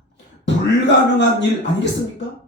불가능한 일 아니겠습니까?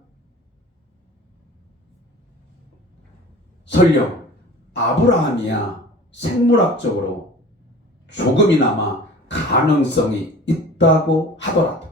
설령 아브라함이야 생물학적으로 조금이나마 가능성이 있다고 하더라도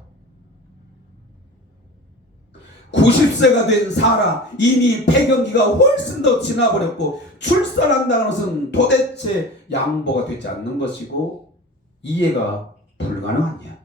90세가 된 사라, 이미 폐경기가 훨씬 더 지나버렸고 출산한다는 것은 도대체 양보가 되지 않는 것이고 이해가 불가능한 이야기.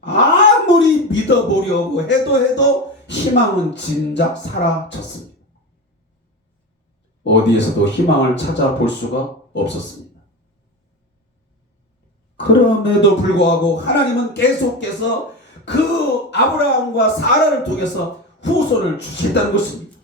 아무리 믿어보려고 해도 희망은 진작 사라졌습니다. 어디에서도 희망을 찾아볼 수가 없었습니다. 그럼에도 불구하고 하나님은 계속해서 그 아브라함과 사라를 통해서 후손을 주신다는 것입니다.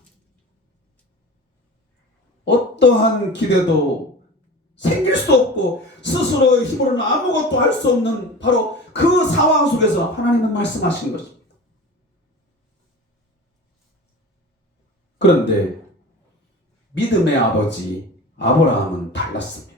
어떠한 기대도 생길 수 없고 스스로의 힘으로는 아무것도 할 수 없는 바로 그 상황 속에서 하나님은 말씀하신 것입니다. 그런데 믿음의 아버지 아브라함은 달랐습니다.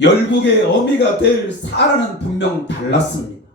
열국의 어미가 될 사라는 분명 달랐습니다.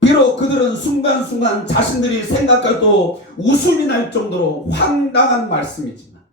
비록 그들은 순간순간 자신들이 생각해도 웃음이 날 정도로 황당한 말씀이지만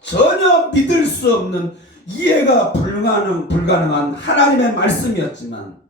전혀 믿을 수 없는 이해가 불가능한 하나님의 말씀이었지만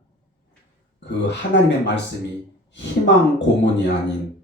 그 하나님의 말씀이 희망 고문이 아닌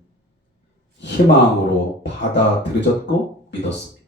희망으로 받아들여졌고 믿었습니다.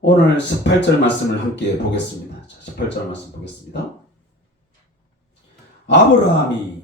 오늘 18절 말씀을 함께 보겠습니다. 18절 말씀 보겠습니다. 아브라함이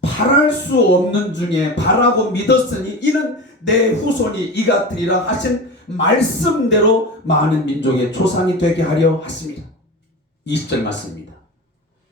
바랄 수 없는 중에 바라고 믿었으니 이는 내 후손이 이 같으리라 하신 말씀대로 많은 민족의 조상이 되게 하려 하심이라. 20절 말씀입니다.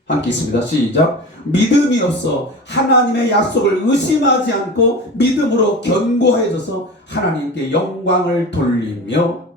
함께 있습니다. 시작. 믿음이 없어 하나님의 약속을 의심하지 않고 믿음으로 견고해져서 하나님께 영광을 돌리며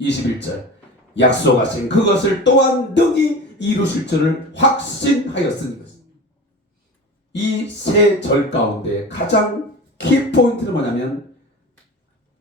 21절 약속하신 그것을 또한 능히 이루실 줄을 확신하였으니 이 세 절 가운데 가장 키포인트는 뭐냐면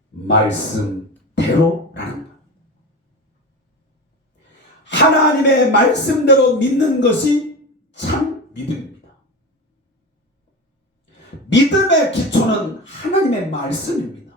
말씀대로라는 것. 하나님의 말씀대로 믿는 것이 참 믿음입니다. 믿음의 기초는 하나님의 말씀입니다.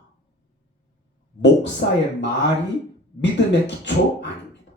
목사의 말이 믿음의 기초 아닙니다.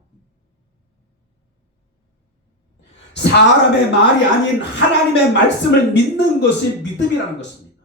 사람의 말이 아닌 하나님의 말씀을 믿는 것이 믿음이라는 것입니다.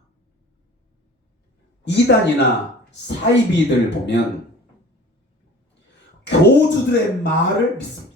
이단이나 사이비들 보면 교주들의 말을 믿습니다.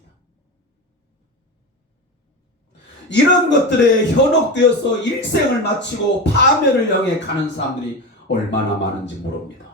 이런 것들에 현혹되어서 일생을 마치고 파멸을 향해 가는 사람들이 얼마나 많은지 모릅니다.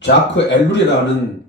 자크 엘룰이라는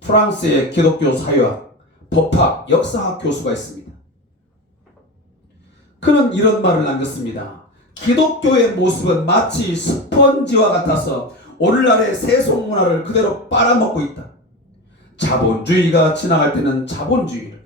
프랑스의 기독교 사회학, 법학, 역사학 교수가 있습니다. 그는 이런 말을 남겼습니다. 기독교의 모습은 마치 스펀지와 같아서 오늘날의 세속 문화를 그대로 빨아먹고 있다. 자본주의가 지나갈 때는 자본주의를,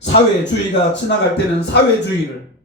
사회주의가 지나갈 때는 사회주의를,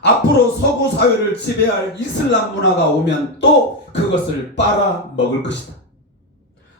앞으로 서구 사회를 지배할 이슬람 문화가 오면 또 그것을 빨아먹을 것이다.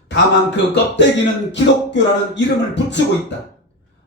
다만 그 껍데기는 기독교라는 이름을 붙이고 있다.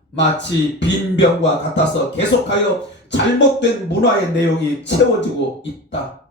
마치 빈병과 같아서 계속하여 잘못된 문화의 내용이 채워지고 있다.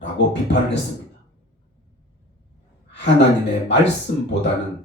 라고 비판을 했습니다. 하나님의 말씀보다는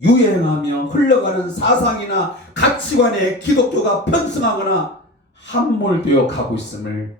유행하며 흘러가는 사상이나 가치관에 기독교가 편승하거나 함몰되어 가고 있음을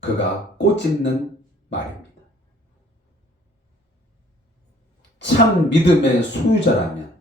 그가 꼬집는 말입니다. 참 믿음의 소유자라면,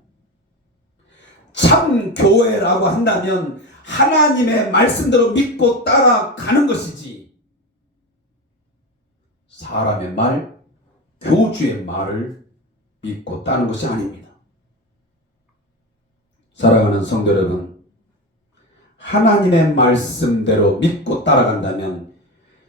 참 교회라고 한다면 하나님의 말씀대로 믿고 따라가는 것이지 사람의 말, 교주의 말을 믿고 따르는 것이 아닙니다. 사랑하는 성도 여러분, 하나님의 말씀대로 믿고 따라간다면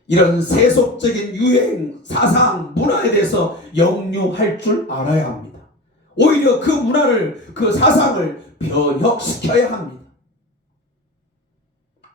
이런 세속적인 유행, 사상, 문화에 대해서 역류할 줄 알아야 합니다. 오히려 그 문화를, 그 사상을 변혁시켜야 합니다.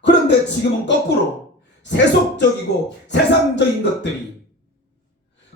그런데 지금은 거꾸로 세속적이고 세상적인 것들이,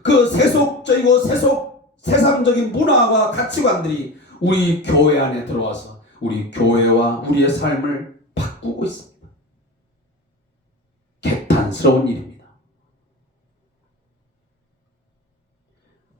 그 세속적이고 세상적인 문화와 가치관들이 우리 교회 안에 들어와서 우리 교회와 우리의 삶을 바꾸고 있습니다. 개탄스러운 일입니다.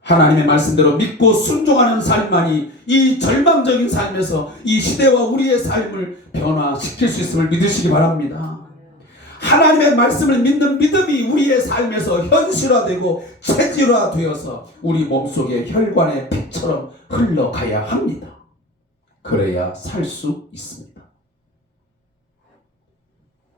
하나님의 말씀대로 믿고 순종하는 삶만이 이 절망적인 삶에서 이 시대와 우리의 삶을 변화시킬 수 있음을 믿으시기 바랍니다. 하나님의 말씀을 믿는 믿음이 우리의 삶에서 현실화되고 체질화되어서 우리 몸속의 혈관의 피처럼 흘러가야 합니다. 그래야 살 수 있습니다.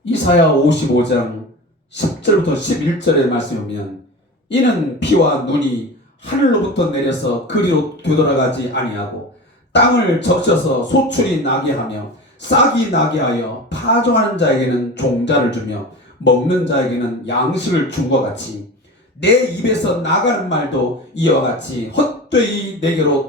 이사야 55장 10절부터 11절의 말씀에 보면 이는 비와 눈이 하늘로부터 내려서 그리로 되돌아가지 아니하고 땅을 적셔서 소출이 나게 하며 싹이 나게 하여 파종하는 자에게는 종자를 주며 먹는 자에게는 양식을 준 것 같이 내 입에서 나가는 말도 이와 같이 헛되이 내게로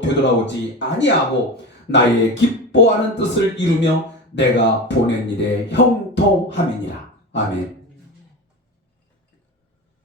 되돌아오지 아니하고 나의 기뻐하는 뜻을 이루며 내가 보낸 일에 형통함이니라. 아멘.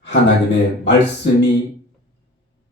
하나님의 말씀이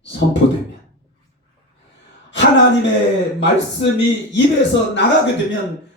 선포되면, 하나님의 말씀이 입에서 나가게 되면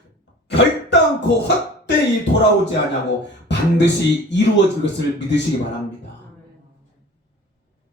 결단코 헛되이 돌아오지 않냐고 반드시 이루어질 것을 믿으시기 바랍니다.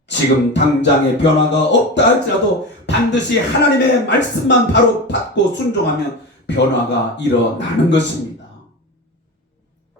지금 당장의 변화가 없다 할지라도 반드시 하나님의 말씀만 바로 받고 순종하면 변화가 일어나는 것입니다.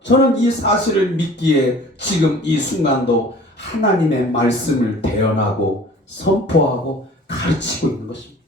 저는 이 사실을 믿기에 지금 이 순간도 하나님의 말씀을 대언하고 선포하고 가르치고 있는 것입니다.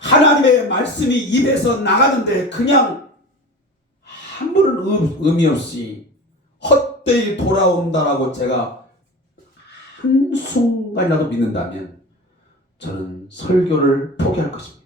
하나님의 말씀이 입에서 나가는데 그냥 아무런 의미 없이 헛되이 돌아온다라고 제가 한순간이라도 믿는다면 저는 설교를 포기할 것입니다.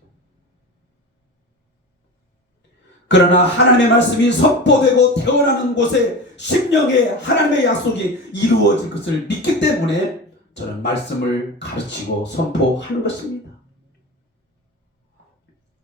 그러나 하나님의 말씀이 선포되고 태어나는 곳에 심령에 하나님의 약속이 이루어질 것을 믿기 때문에 저는 말씀을 가르치고 선포하는 것입니다.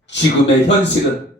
지금의 현실은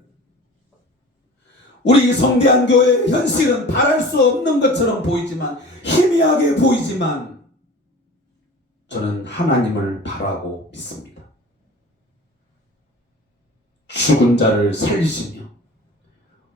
우리 성대한 교회의 현실은 바랄 수 없는 것처럼 보이지만, 희미하게 보이지만, 저는 하나님을 바라고 믿습니다. 죽은 자를 살리시며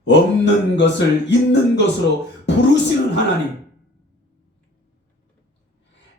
없는 것을 있는 것으로 부르시는 하나님,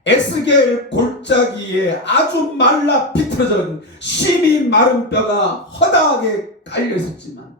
에스겔 골짜기에 아주 말라 비틀어진 심히 마른 뼈가 허다하게 깔려 있었지만,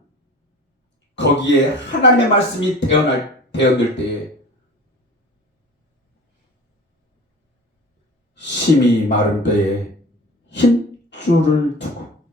거기에 하나님의 말씀이 되어들 때에 심히 마른 뼈에 힘줄을 두고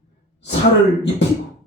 살을 입히고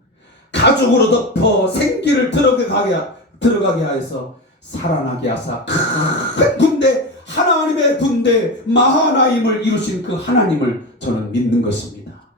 가죽으로 덮어 생기를 들어가게 하여서 살아나게 하사 큰 군대, 하나님의 군대 마하나임을 이루신 그 하나님을 저는 믿는 것입니다.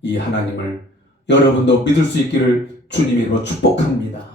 이 하나님을 여러분도 믿을 수 있기를 주님의 이름으로 축복합니다.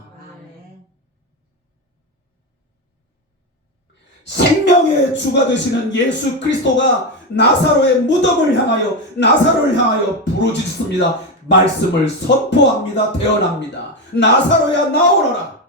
생명의 주가 되시는 예수 그리스도가 나사로의 무덤을 향하여, 나사로를 향하여 부르짖습니다. 말씀을 선포합니다. 대언합니다. 나사로야 나오너라.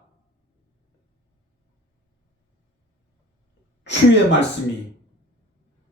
주의 말씀이,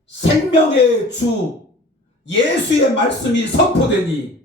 생명의 주 예수의 말씀이 선포되니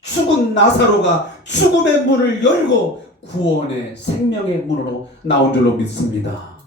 죽은 나사로가 죽음의 문을 열고 구원의 생명의 문으로 나온 줄로 믿습니다.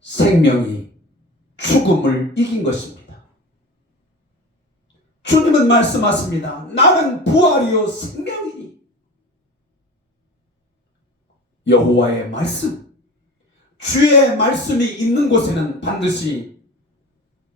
생명이 죽음을 이긴 것입니다. 주님은 말씀하십니다. 나는 부활이요 생명이니. 여호와의 말씀, 주의 말씀이 있는 곳에는 반드시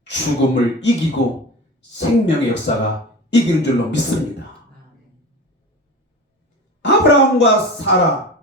죽음을 이기고 생명의 역사가 이기는 줄로 믿습니다. 아브라함과 사라,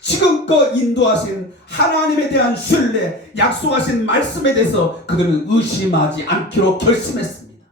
지금껏 인도하신 하나님에 대한 신뢰, 약속하신 말씀에 대해서 그들은 의심하지 않기로 결심했습니다.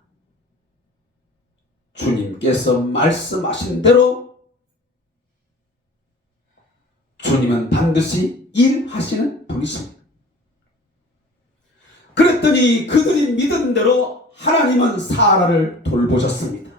주님께서 말씀하신 대로 주님은 반드시 일하시는 분이십니다. 그랬더니 그들이 믿은 대로 하나님은 사라를 돌보셨습니다.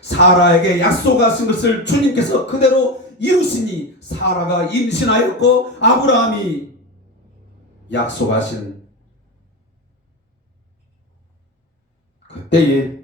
사라에게 약속하신 것을 주님께서 그대로 이루시니 사라가 임신하였고, 아브라함이 약속하신 그때에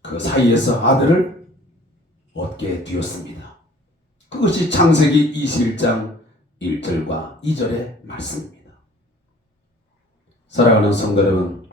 그 사이에서 아들을 얻게 되었습니다. 그것이 창세기 21장 1절과 2절의 말씀입니다. 사랑하는 성도 여러분,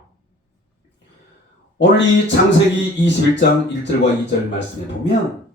오늘 이 창세기 21장 1절과 2절 말씀에 보면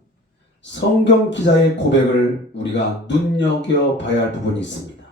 성경 기자의 고백을 우리가 눈여겨봐야 할 부분이 있습니다.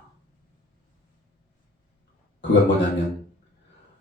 그건 뭐냐면,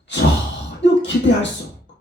전혀 기대할 수 없고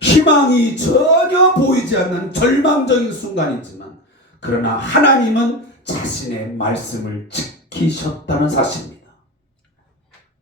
희망이 전혀 보이지 않는 절망적인 순간이지만, 그러나 하나님은 자신의 말씀을 지키셨다는 사실입니다.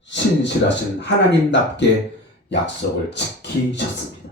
신실하신 하나님답게 약속을 지키셨습니다.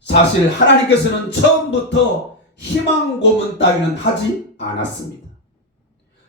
사실 하나님께서는 처음부터 희망 고문 따위는 하지 않았습니다.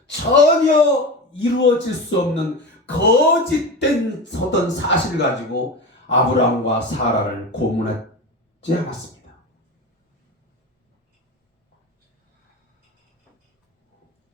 전혀 이루어질 수 없는 거짓된 어떤 사실을 가지고 아브라함과 사라를 고문하지 않았습니다.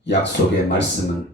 약속의 말씀은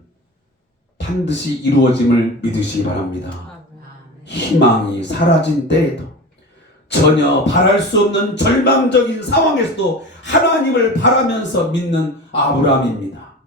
반드시 이루어짐을 믿으시기 바랍니다. 희망이 사라진 때에도, 전혀 바랄 수 없는 절망적인 상황에서도 하나님을 바라면서 믿는 아브라함입니다.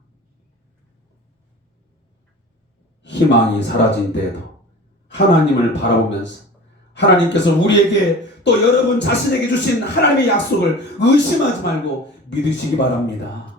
희망이 사라진 때에도 하나님을 바라보면서 하나님께서 우리에게 또 여러분 자신에게 주신 하나님의 약속을 의심하지 말고 믿으시기 바랍니다.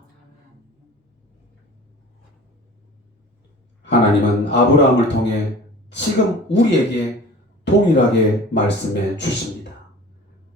하나님은 아브라함을 통해 지금 우리에게 동일하게 말씀해 주십니다.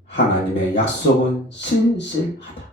하나님의 약속은 신실하다.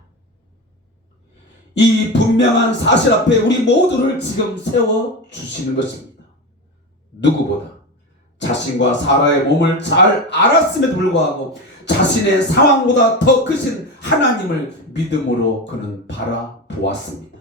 이 분명한 사실 앞에 우리 모두를 지금 세워 주시는 것입니다. 누구보다 자신과 사라의 몸을 잘 알았음에도 불구하고 자신의 상황보다 더 크신 하나님을 믿음으로 그는 바라보았습니다.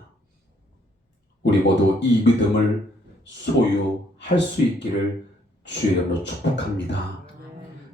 우리 모두 이 믿음을 소유할 수 있기를 주의 이름으로 축복합니다.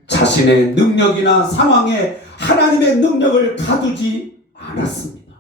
자신의 능력이나 상황에 하나님의 능력을 가두지 않았습니다.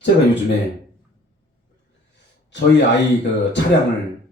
제가 요즘에 저희 아이 그 차량을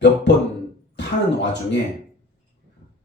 몇 번 타는 와중에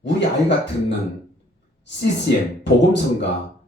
우리 아이가 듣는 CCM 복음성가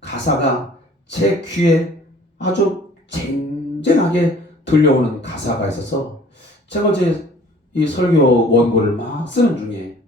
가사가 제 귀에 아주 쟁쟁하게 들려오는 가사가 있어서 제가 어제 이 설교 원고를 막 쓰는 중에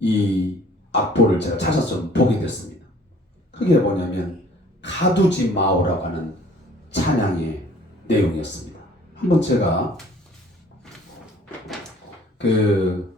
이 악보를 제가 찾아서 좀 보게 됐습니다. 그게 뭐냐면 가두지 마오라고 하는 찬양의 내용이었습니다. 한번 제가 그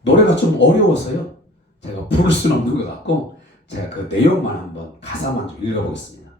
노래가 좀 어려워서요 제가 부를 수는 없는 것 같고 제가 그 내용만 한번 가사만 좀 읽어보겠습니다.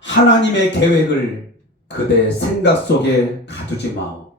하나님의 계획을 그대 생각 속에 가두지 마오.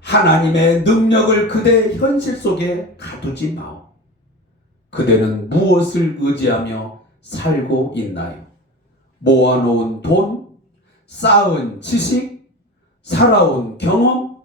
하나님의 능력을 그대 현실 속에 가두지 마오. 그대는 무엇을 의지하며 살고 있나요? 모아놓은 돈, 쌓은 지식, 살아온 경험,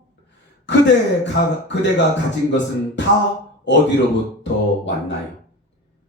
그대가 가진 것은 다 어디로부터 왔나요?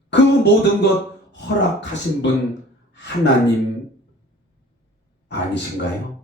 그 모든 것 허락하신 분 하나님 아니신가요?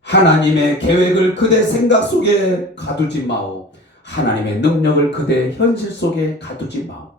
하나님의 계획을 그대 생각 속에 가두지 마오. 하나님의 능력을 그대 현실 속에 가두지 마오.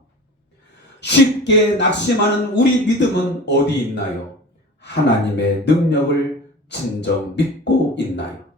쉽게 낙심하는 우리 믿음은 어디 있나요? 하나님의 능력을 진정 믿고 있나요?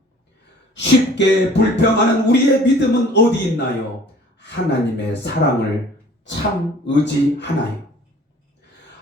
쉽게 불평하는 우리의 믿음은 어디 있나요? 하나님의 사랑을 참 의지하나요?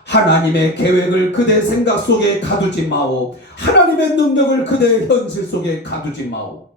하나님의 계획을 그대 생각 속에 가두지 마오. 하나님의 능력을 그대 현실 속에 가두지 마오.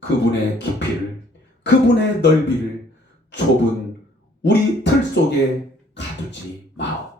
그분의 깊이를, 그분의 넓이를 좁은 우리 틀 속에 가두지 마오.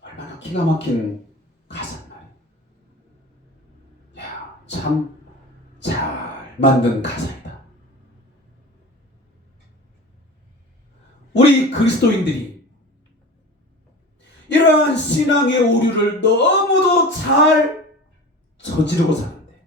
얼마나 기가 막힌 가사인가요? 야, 참 잘 만든 가사이다. 우리 그리스도인들이 이러한 신앙의 오류를 너무도 잘 저지르고 사는데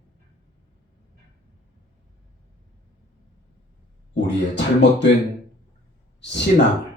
우리의 잘못된 신앙을,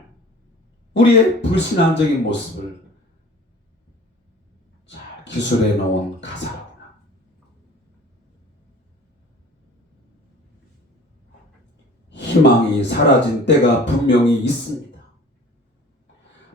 우리의 불신앙적인 모습을 잘 기술해 놓은 가사로구나. 희망이 사라진 때가 분명히 있습니다.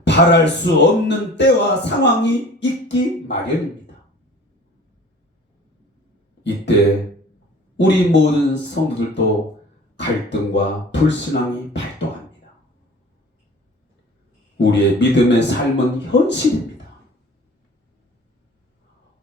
바랄 수 없는 때와 상황이 있기 마련입니다. 이때 우리 모든 성도들도 갈등과 불신앙이 발동합니다. 우리의 믿음의 삶은 현실입니다.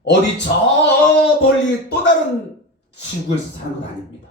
어디 저 멀리 또 다른 지구에서 사는 건 아닙니다.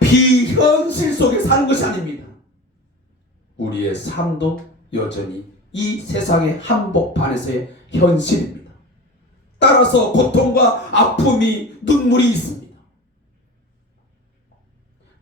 비현실 속에 사는 것이 아닙니다. 우리의 삶도 여전히 이 세상의 한복판에서의 현실입니다. 따라서 고통과 아픔이, 눈물이 있습니다.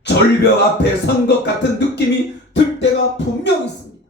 절벽 앞에 선 것 같은 느낌이 들 때가 분명 있습니다.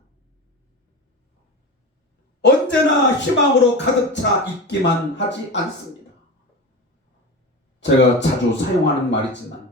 언제나 희망으로 가득 차 있기만 하지 않습니다. 제가 자주 사용하는 말이지만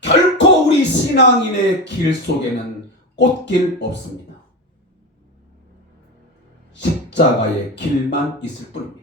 결코 우리 신앙인의 길 속에는 꽃길 없습니다. 십자가의 길만 있을 뿐입니다.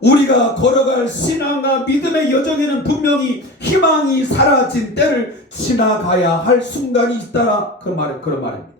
우리가 걸어갈 신앙과 믿음의 여정에는 분명히 희망이 사라진 때를 지나가야 할 순간이 있다. 그런 말입니다.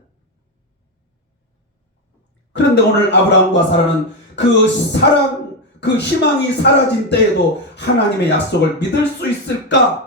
그런데 오늘 아브라함과 사라는 그 희망이 사라진 때에도 하나님의 약속을 믿을 수 있을까?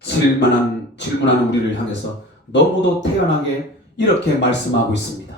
질문하는 우리를 향해서 너무도 태연하게 이렇게 말씀하고 있습니다.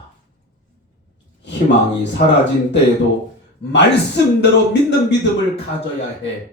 희망이 사라진 때에도 말씀대로 믿는 믿음을 가져야 해.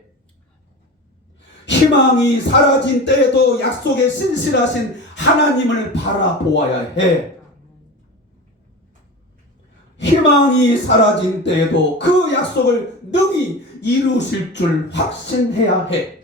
희망이 사라진 때에도 약속에 신실하신 하나님을 바라보아야 해. 희망이 사라진 때에도 그 약속을 능히 이루실 줄 확신해야 해.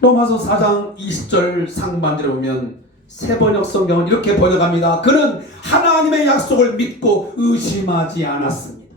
로마서 4장 20절 상반절에 보면 새번역 성경은 이렇게 번역합니다. 그는 하나님의 약속을 믿고 의심하지 않았습니다.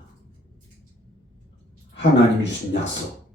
하나님이 주신 약속,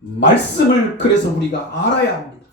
말씀을 그래서 우리가 알아야 합니다.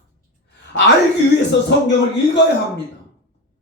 알기 위해서 성경을 읽어야 합니다.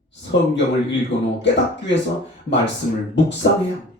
성경을 읽은 후 깨닫기 위해서 말씀을 묵상해야 합니다.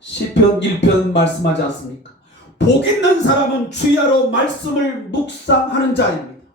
시편 1편 말씀하지 않습니까? 복 있는 사람은 주야로 말씀을 묵상하는 자입니다.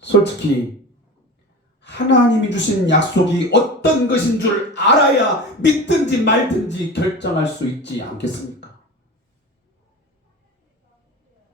솔직히 하나님이 주신 약속이 어떤 것인 줄 알아야 믿든지 말든지 결정할 수 있지 않겠습니까?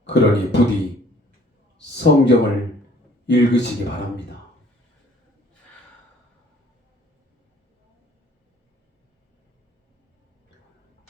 그러니 부디 성경을 읽으시기 바랍니다.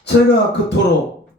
제가 그토록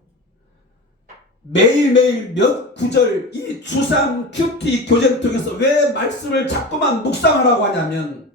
매일매일 몇 구절 이 주상 큐티 교재를 통해서 왜 말씀을 자꾸만 묵상하라고 하냐면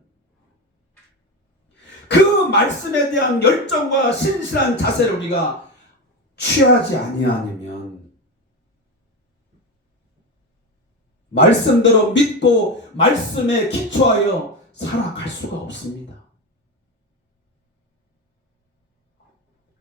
그 말씀에 대한 열정과 신실한 자세를 우리가 취하지 아니하면 말씀대로 믿고 말씀에 기초하여 살아갈 수가 없습니다.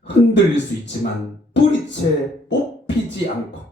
흔들릴 수 있지만 뿌리채 뽑히지 않고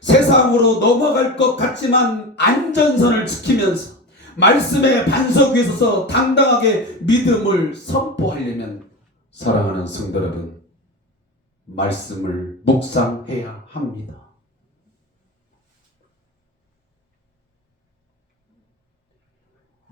세상으로 넘어갈 것 같지만 안전선을 지키면서 말씀의 반석 위에 서서 당당하게 믿음을 선포하려면 사랑하는 성도 여러분, 말씀을 묵상해야 합니다.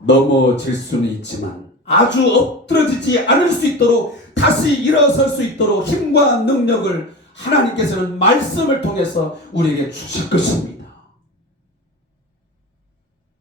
넘어질 수는 있지만 아주 엎드러지지 않을 수 있도록 다시 일어설 수 있도록 힘과 능력을 하나님께서는 말씀을 통해서 우리에게 주실 것입니다.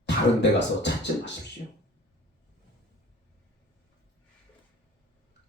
다른 데 가서 찾지 마십시오.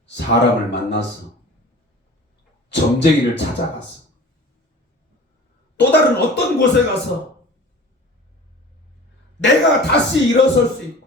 사람을 만나서 점쟁이를 찾아가서 또 다른 어떤 곳에 가서 내가 다시 일어설 수 있고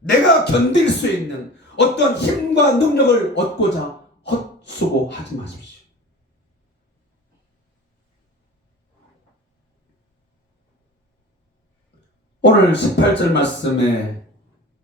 내가 견딜 수 있는 어떤 힘과 능력을 얻고자 헛수고하지 마십시오. 오늘 18절 말씀에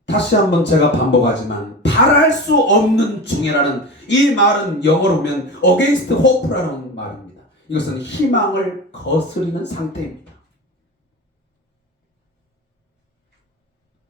다시 한번 제가 반복하지만 바랄 수 없는 중에라는 이 말은 영어로 보면 against hope라는 말입니다. 이것은 희망을 거스르는 상태입니다.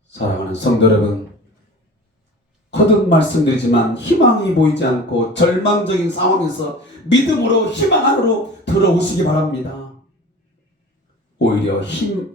사랑하는 성도 여러분, 거듭 말씀드리지만 희망이 보이지 않고 절망적인 상황에서 믿음으로 희망 안으로 들어오시기 바랍니다. 오히려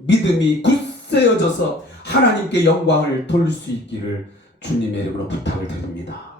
믿음이 굳세어져서 하나님께 영광을 돌릴 수 있기를 주님의 이름으로 부탁을 드립니다.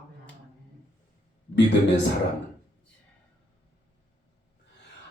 믿음의 사람은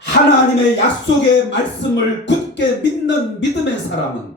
하나님의 약속의 말씀을 굳게 믿는 믿음의 사람은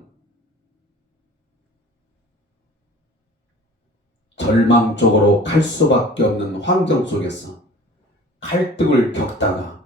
절망 쪽으로 갈 수밖에 없는 환경 속에서 갈등을 겪다가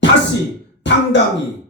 다시 당당히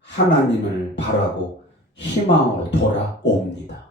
하나님을 바라고 희망으로 돌아옵니다.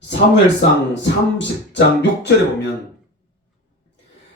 사무엘상 30장 6절에 보면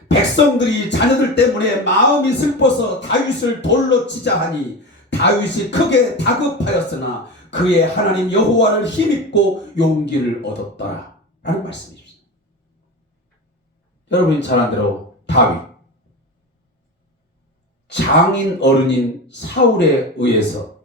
백성들이 자녀들 때문에 마음이 슬퍼서 다윗을 돌로 치자 하니 다윗이 크게 다급하였으나 그의 하나님 여호와를 힘입고 용기를 얻었더라 라는 말씀이십니다. 여러분이 잘 아는 대로 다윗 장인 어른인 사울에 의해서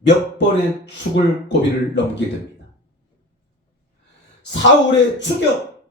몇 번의 죽을 고비를 넘기게 됩니다. 사울의 추격,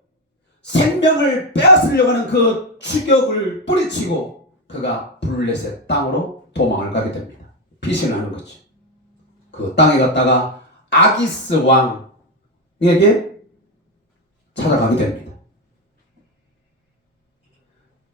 생명을 빼앗으려고 하는 그 추격을 뿌리치고 그가 블레셋 땅으로 도망을 가게 됩니다. 피신하는 거죠. 그 땅에 갔다가 아기스 왕에게 찾아가게 됩니다.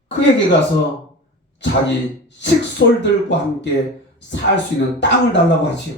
그에게 가서 자기 식솔들과 함께 살 수 있는 땅을 달라고 하지요.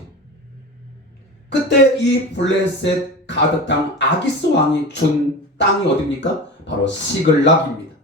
그때 이 블레셋 가드 땅 아기스 왕이 준 땅이 어디입니까? 바로 시글락입니다.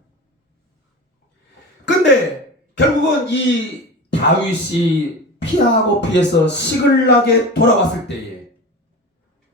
근데 결국은 이 다윗이 피하고 피해서 시글락에 돌아왔을 때에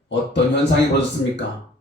어떤 현상이 벌어졌습니까?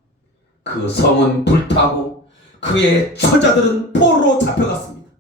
그 성은 불타고 그의 처자들은 포로로 잡혀갔습니다.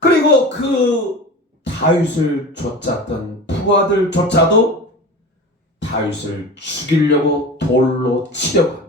그리고 그 다윗을 쫓았던 부하들조차도 다윗을 죽이려고 돌로 치려고 합니다.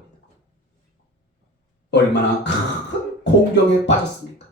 얼마나 큰 공경에 빠졌습니까?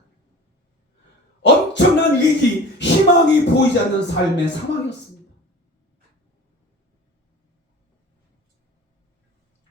엄청난 위기, 희망이 보이지 않는 삶의 상황이었습니다.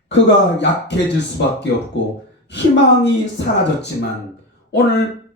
그가 약해질 수밖에 없고 희망이 사라졌지만 오늘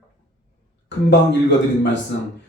금방 읽어드린 말씀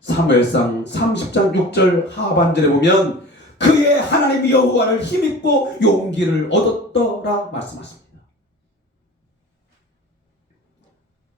사무엘상 30장 6절 하반절에 보면 그의 하나님 여호와를 힘입고 용기를 얻었더라 말씀하십니다.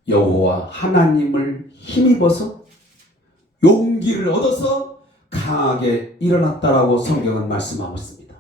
여호와 하나님을 힘입어서 용기를 얻어서 강하게 일어났다라고 성경은 말씀하고 있습니다.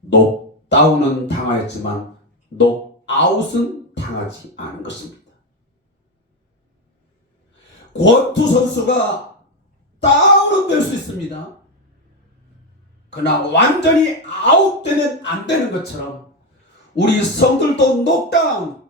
녹다운은 당하였지만 녹아웃은 당하지 않은 것입니다. 권투 선수가 다운은 될 수 있습니다. 그러나 완전히 아웃되면 안 되는 것처럼 우리 성들도 녹다운,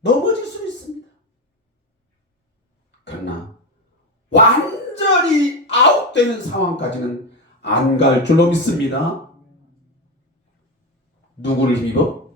넘어질 수 있습니다. 그러나 완전히 아웃되는 상황까지는 안 갈 줄로 믿습니다. 누구를 힘입어?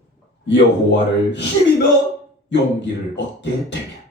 여호와를 힘입어 용기를 얻게 되면.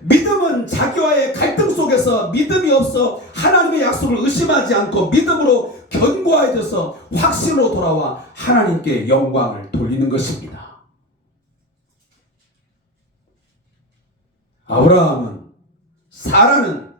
믿음은 자기와의 갈등 속에서 믿음이 없어 하나님의 약속을 의심하지 않고 믿음으로 견고해져서 확신으로 돌아와 하나님께 영광을 돌리는 것입니다. 아브라함은, 사라는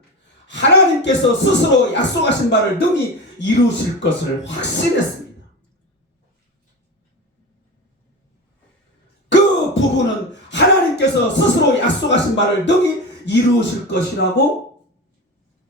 하나님께서 스스로 약속하신 바를 능히 이루실 것을 확신했습니다. 그 부부는 하나님께서 스스로 약속하신 바를 능히 이루실 것이라고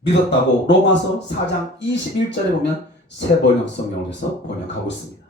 믿었다고 로마서 4장 21절에 보면 새 번역 성경에서 번역하고 있습니다.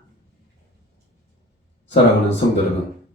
사랑하는 성도 여러분,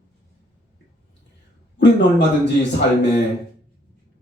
우리는 얼마든지 삶의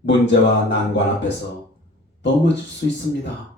문제와 난관 앞에서 넘어질 수 있습니다.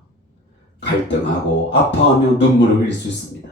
갈등하고 아파하며 눈물을 흘릴 수 있습니다.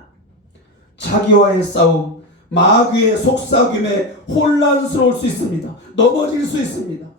자기와의 싸움, 마귀의 속삭임에 혼란스러울 수 있습니다. 넘어질 수 있습니다.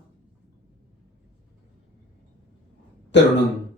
때로는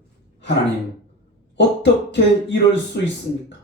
하나님 어떻게 이럴 수 있습니까?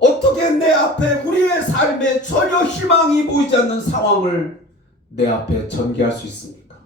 어떻게 내 앞에 우리의 삶에 전혀 희망이 보이지 않는 상황을 내 앞에 전개할 수 있습니까?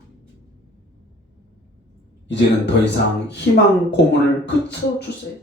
이제는 더 이상 희망 고문을 그쳐주세요.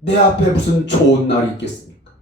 내 앞에 무슨 좋은 날이 있겠습니까?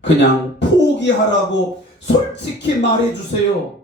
그냥 포기하라고 솔직히 말해주세요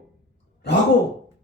라고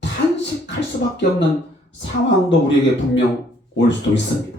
탄식할 수밖에 없는 상황도 우리에게 분명 올 수도 있습니다.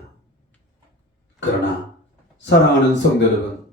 그러나 사랑하는 성도 여러분,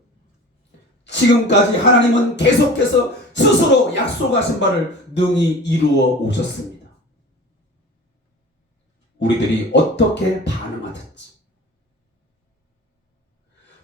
지금까지 하나님은 계속해서 스스로 약속하신 바를 능히 이루어 오셨습니다. 우리들이 어떻게 반응하든지,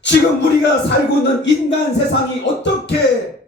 지금 우리가 살고 있는 인간 세상이 어떻게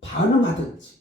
반응하든지,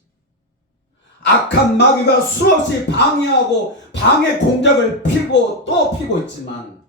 악한 마귀가 수없이 방해하고 방해 공작을 피고 또 피고 있지만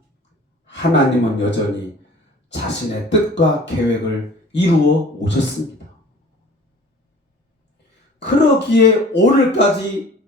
하나님은 여전히 자신의 뜻과 계획을 이루어 오셨습니다. 그러기에 오늘까지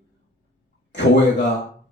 교회가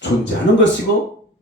존재하는 것이고,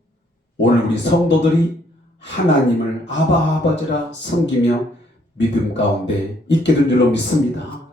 오늘 우리 성도들이 하나님을 아바 아버지라 섬기며 믿음 가운데 있게 된 줄로 믿습니다.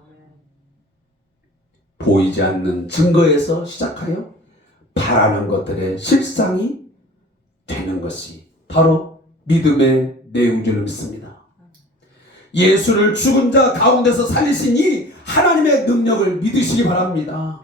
보이지 않는 증거에서 시작하여 바라는 것들의 실상이 되는 것이 바로 믿음의 내용인 줄 믿습니다. 예수를 죽은 자 가운데서 살리신 이 하나님의 능력을 믿으시기 바랍니다.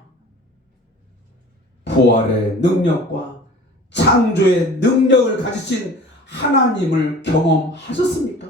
부활의 능력과 창조의 능력을 가지신 하나님을 경험하셨습니까?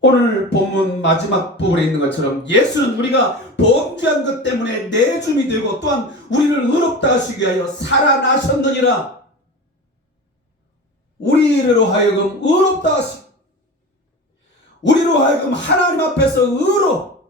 오늘 본문 마지막 부분에 있는 것처럼 예수는 우리가 범죄한 것 때문에 내줌이 되고 또한 우리를 의롭다 하시기 위하여 살아나셨느니라. 우리로 하여금 의롭다 하시고 우리로 하여금 하나님 앞에서 의로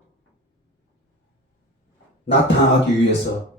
나타나기 위해서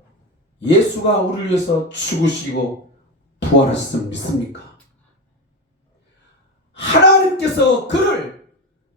예수가 우리를 위해서 죽으시고 부활하셨음을 믿습니까? 하나님께서 그를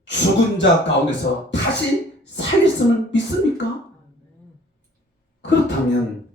죽은 자 가운데서 다시 살렸음을 믿습니까? 그렇다면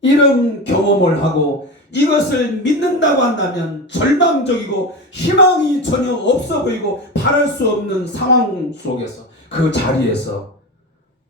이런 경험을 하고 이것을 믿는다고 한다면 절망적이고 희망이 전혀 없어 보이고 바랄 수 없는 상황 속에서 그 자리에서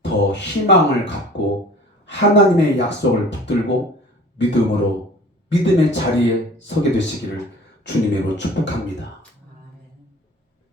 더 희망을 갖고 하나님의 약속을 붙들고 믿음으로 믿음의 자리에 서게 되시기를 주님으로 축복합니다.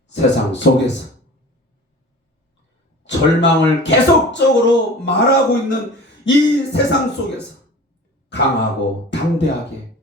세상 속에서 절망을 계속적으로 말하고 있는 이 세상 속에서 강하고 담대하게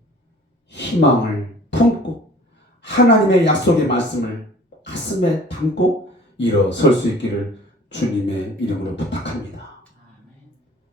희망을 품고 하나님의 약속의 말씀을 가슴에 담고 일어설 수 있기를 주님의 이름으로 부탁합니다.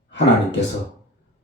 하나님께서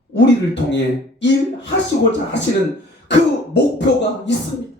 우리를 통해 일하시고자 하시는 그 목표가 있습니다.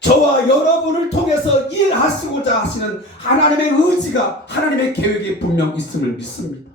저와 여러분을 통해서 일하시고자 하시는 하나님의 의지가, 하나님의 계획이 분명 있음을 믿습니다.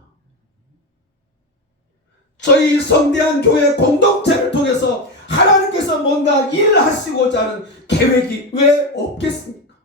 저희 성대한 교회 공동체를 통해서 하나님께서 뭔가 일하시고자 하는 계획이 왜 없겠습니까?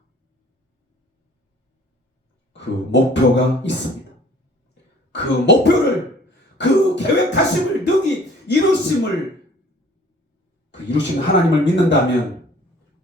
그 목표가 있습니다. 그 목표를, 그 계획하심을 능히 이루신 하나님을 믿는다면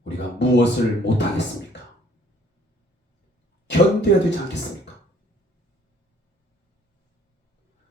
우리가 무엇을 못하겠습니까? 견뎌야 되지 않겠습니까?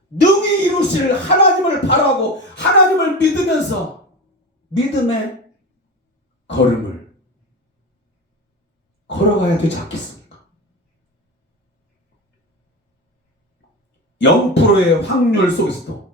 능히 이루실 하나님을 바라고 하나님을 믿으면서 믿음의 걸음을 걸어가야 되지 않겠습니까? 0%의 확률 속에서도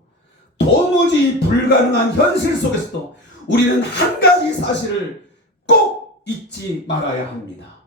도무지 불가능한 현실 속에서도 우리는 한 가지 사실을 꼭 잊지 말아야 합니다.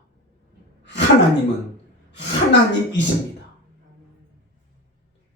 하나님은 하나님이십니다.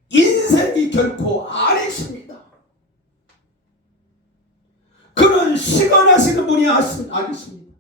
인생이 결코 아니십니다. 그는 시건하시는 분이 아니십니다.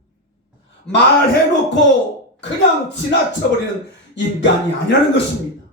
말해놓고 그냥 지나쳐버리는 인간이 아니라는 것입니다.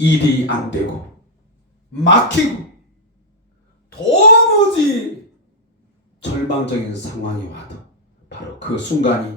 일이 안 되고 막히고 도무지 절망적인 상황이 와도 바로 그 순간이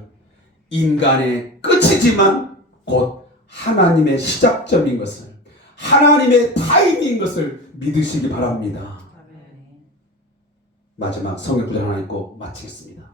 인간의 끝이지만 곧 하나님의 시작점인 것을, 하나님의 타임인 것을 믿으시기 바랍니다. 마지막 성경 구절 하나 읽고 마치겠습니다.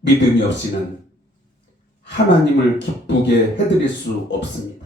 믿음이 없이는 하나님을 기쁘게 해드릴 수 없습니다.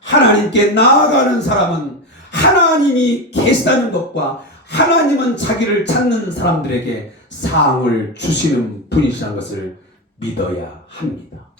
하나님께 나아가는 사람은 하나님이 계시다는 것과 하나님은 자기를 찾는 사람들에게 사항을 주시는 분이시라는 것을 믿어야 합니다.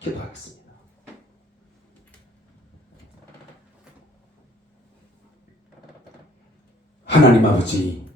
기도하겠습니다. 하나님 아버지,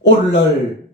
오늘날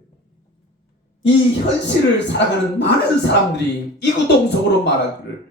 이 현실을 살아가는 많은 사람들이 이구동성으로 말하기를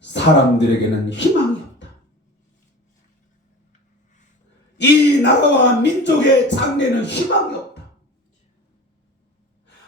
사람들에게는 희망이 없다. 이 나라와 민족의 장래는 희망이 없다.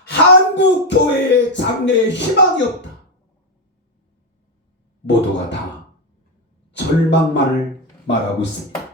한국 교회의 장래에 희망이 없다. 모두가 다 절망만을 말하고 있습니다.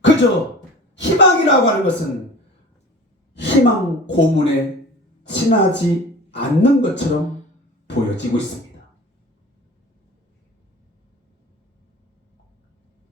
그저 희망이라고 하는 것은 희망 고문에 지나지 않는 것처럼 보여지고 있습니다.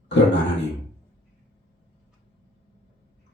그러나 하나님,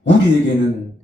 우리에게는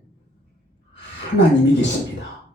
하나님이 계십니다.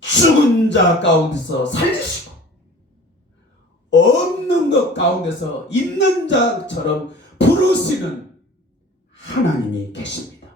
죽은 자 가운데서 살리시고 없는 것 가운데서 있는 자처럼 부르시는 하나님이 계십니다.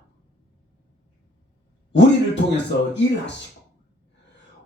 우리를 통해서 일하시고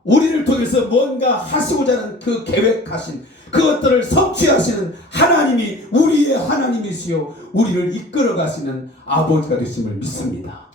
우리를 통해서 뭔가 하시고자 하는 그 계획하신 그것들을 성취하시는 하나님이 우리의 하나님이시요 우리를 이끌어 가시는 아버지가 되심을 믿습니다.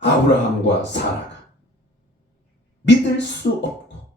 아브라함과 사라가 믿을 수 없고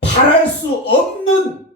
바랄 수 없는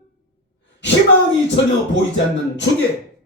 희망이 전혀 보이지 않는 중에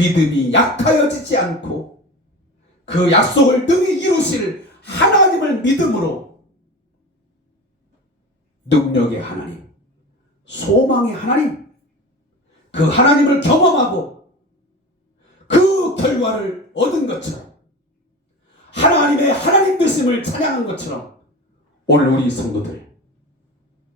믿음이 약하여지지 않고 그 약속을 능히 이루실 하나님을 믿음으로 능력의 하나님, 소망의 하나님, 그 하나님을 경험하고 그 결과를 얻은 것처럼 하나님의 하나님 되심을 찬양한 것처럼 오늘 우리 성도들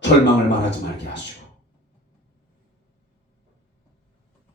절망을 말하지 말게 하시고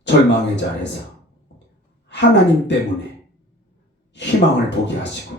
절망의 자리에서 하나님 때문에 희망을 보게 하시고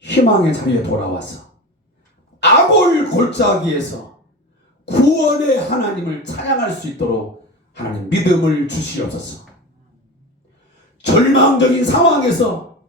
희망의 자리에 돌아와서 아골 골짜기에서 구원의 하나님을 찬양할 수 있도록 하나님 믿음을 주시옵소서. 절망적인 상황에서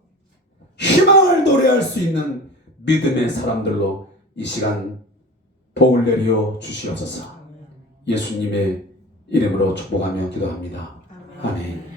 희망을 노래할 수 있는 믿음의 사람들로 이 시간 복을 내려 주시옵소서. 예수님의 이름으로 축복하며 기도합니다. 아멘.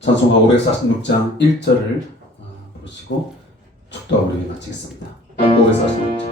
찬송가 546장 1절을 부르시고 축도와 우리 마치겠습니다. 546장.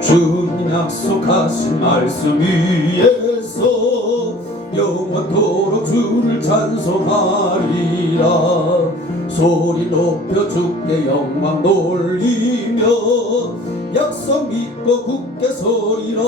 주님 약속하신 말씀 위에서 영원토록 주를 찬송하리라. 소리 높여 주께 영광 돌리며 약속 믿고 굳게 서리라.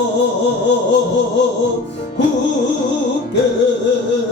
굳게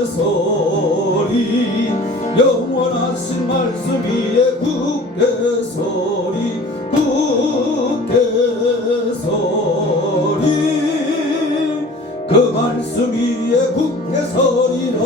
서리 영원하신 말씀 위에 굳게 서리 굳게 서리 그 말씀 위에 굳게 서리라.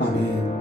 아멘.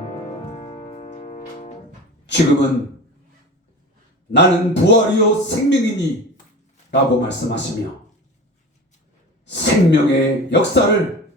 지금은 나는 부활이요 생명이니 라고 말씀하시며 생명의 역사를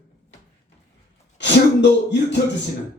지금도 일으켜주시는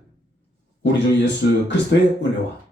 우리 주 예수 그리스도의 은혜와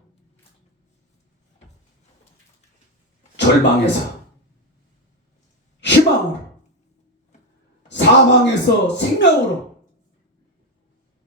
절망에서 희망으로 사망에서 생명으로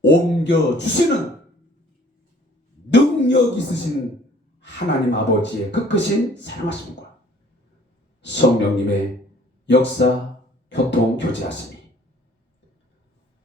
옮겨주시는 능력 있으신 하나님 아버지의 그 크신 사랑하심과 성령님의 역사, 교통, 교제하시니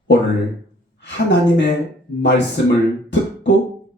오늘 하나님의 말씀을 듣고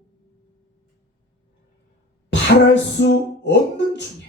바랄 수 없는 중에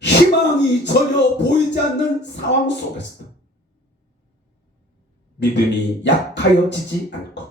희망이 전혀 보이지 않는 상황 속에서도 믿음이 약하여지지 않고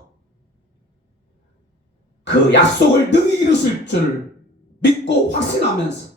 그 약속을 능히 이루실 줄 믿고 확신하면서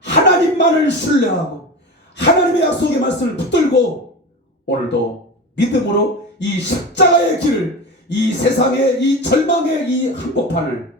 하나님만을 신뢰하고 하나님의 약속의 말씀을 붙들고 오늘도 믿음으로 이 십자가의 길을 이 세상의 이 절망의 이 한복판을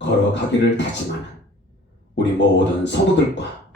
걸어가기를 다짐하는 우리 모든 성도들과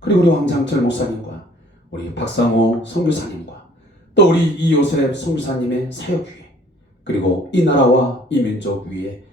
그리고 우리 왕장철 목사님과 우리 박상호 선교사님과 또 우리 이요셉 선교사님의 사역 위에 그리고 이 나라와 이 민족 위에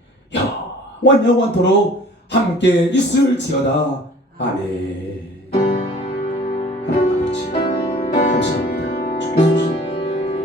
영원토록 함께 있을지어다. 아멘. 하나님 아버지 감사합니다. 주께서 주신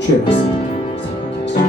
주의 말씀을 사랑하게 하시고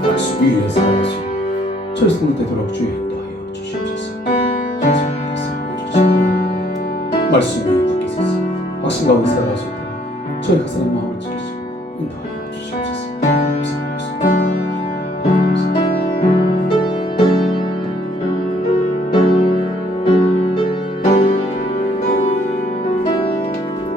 말씀 위에 살아가시고 저희 성도 되도록 주의 인도하여 주시옵소서. 말씀 위에 굳게 서서 확신 가운데 살아가시고 저희 각 사람 마음을 지키시고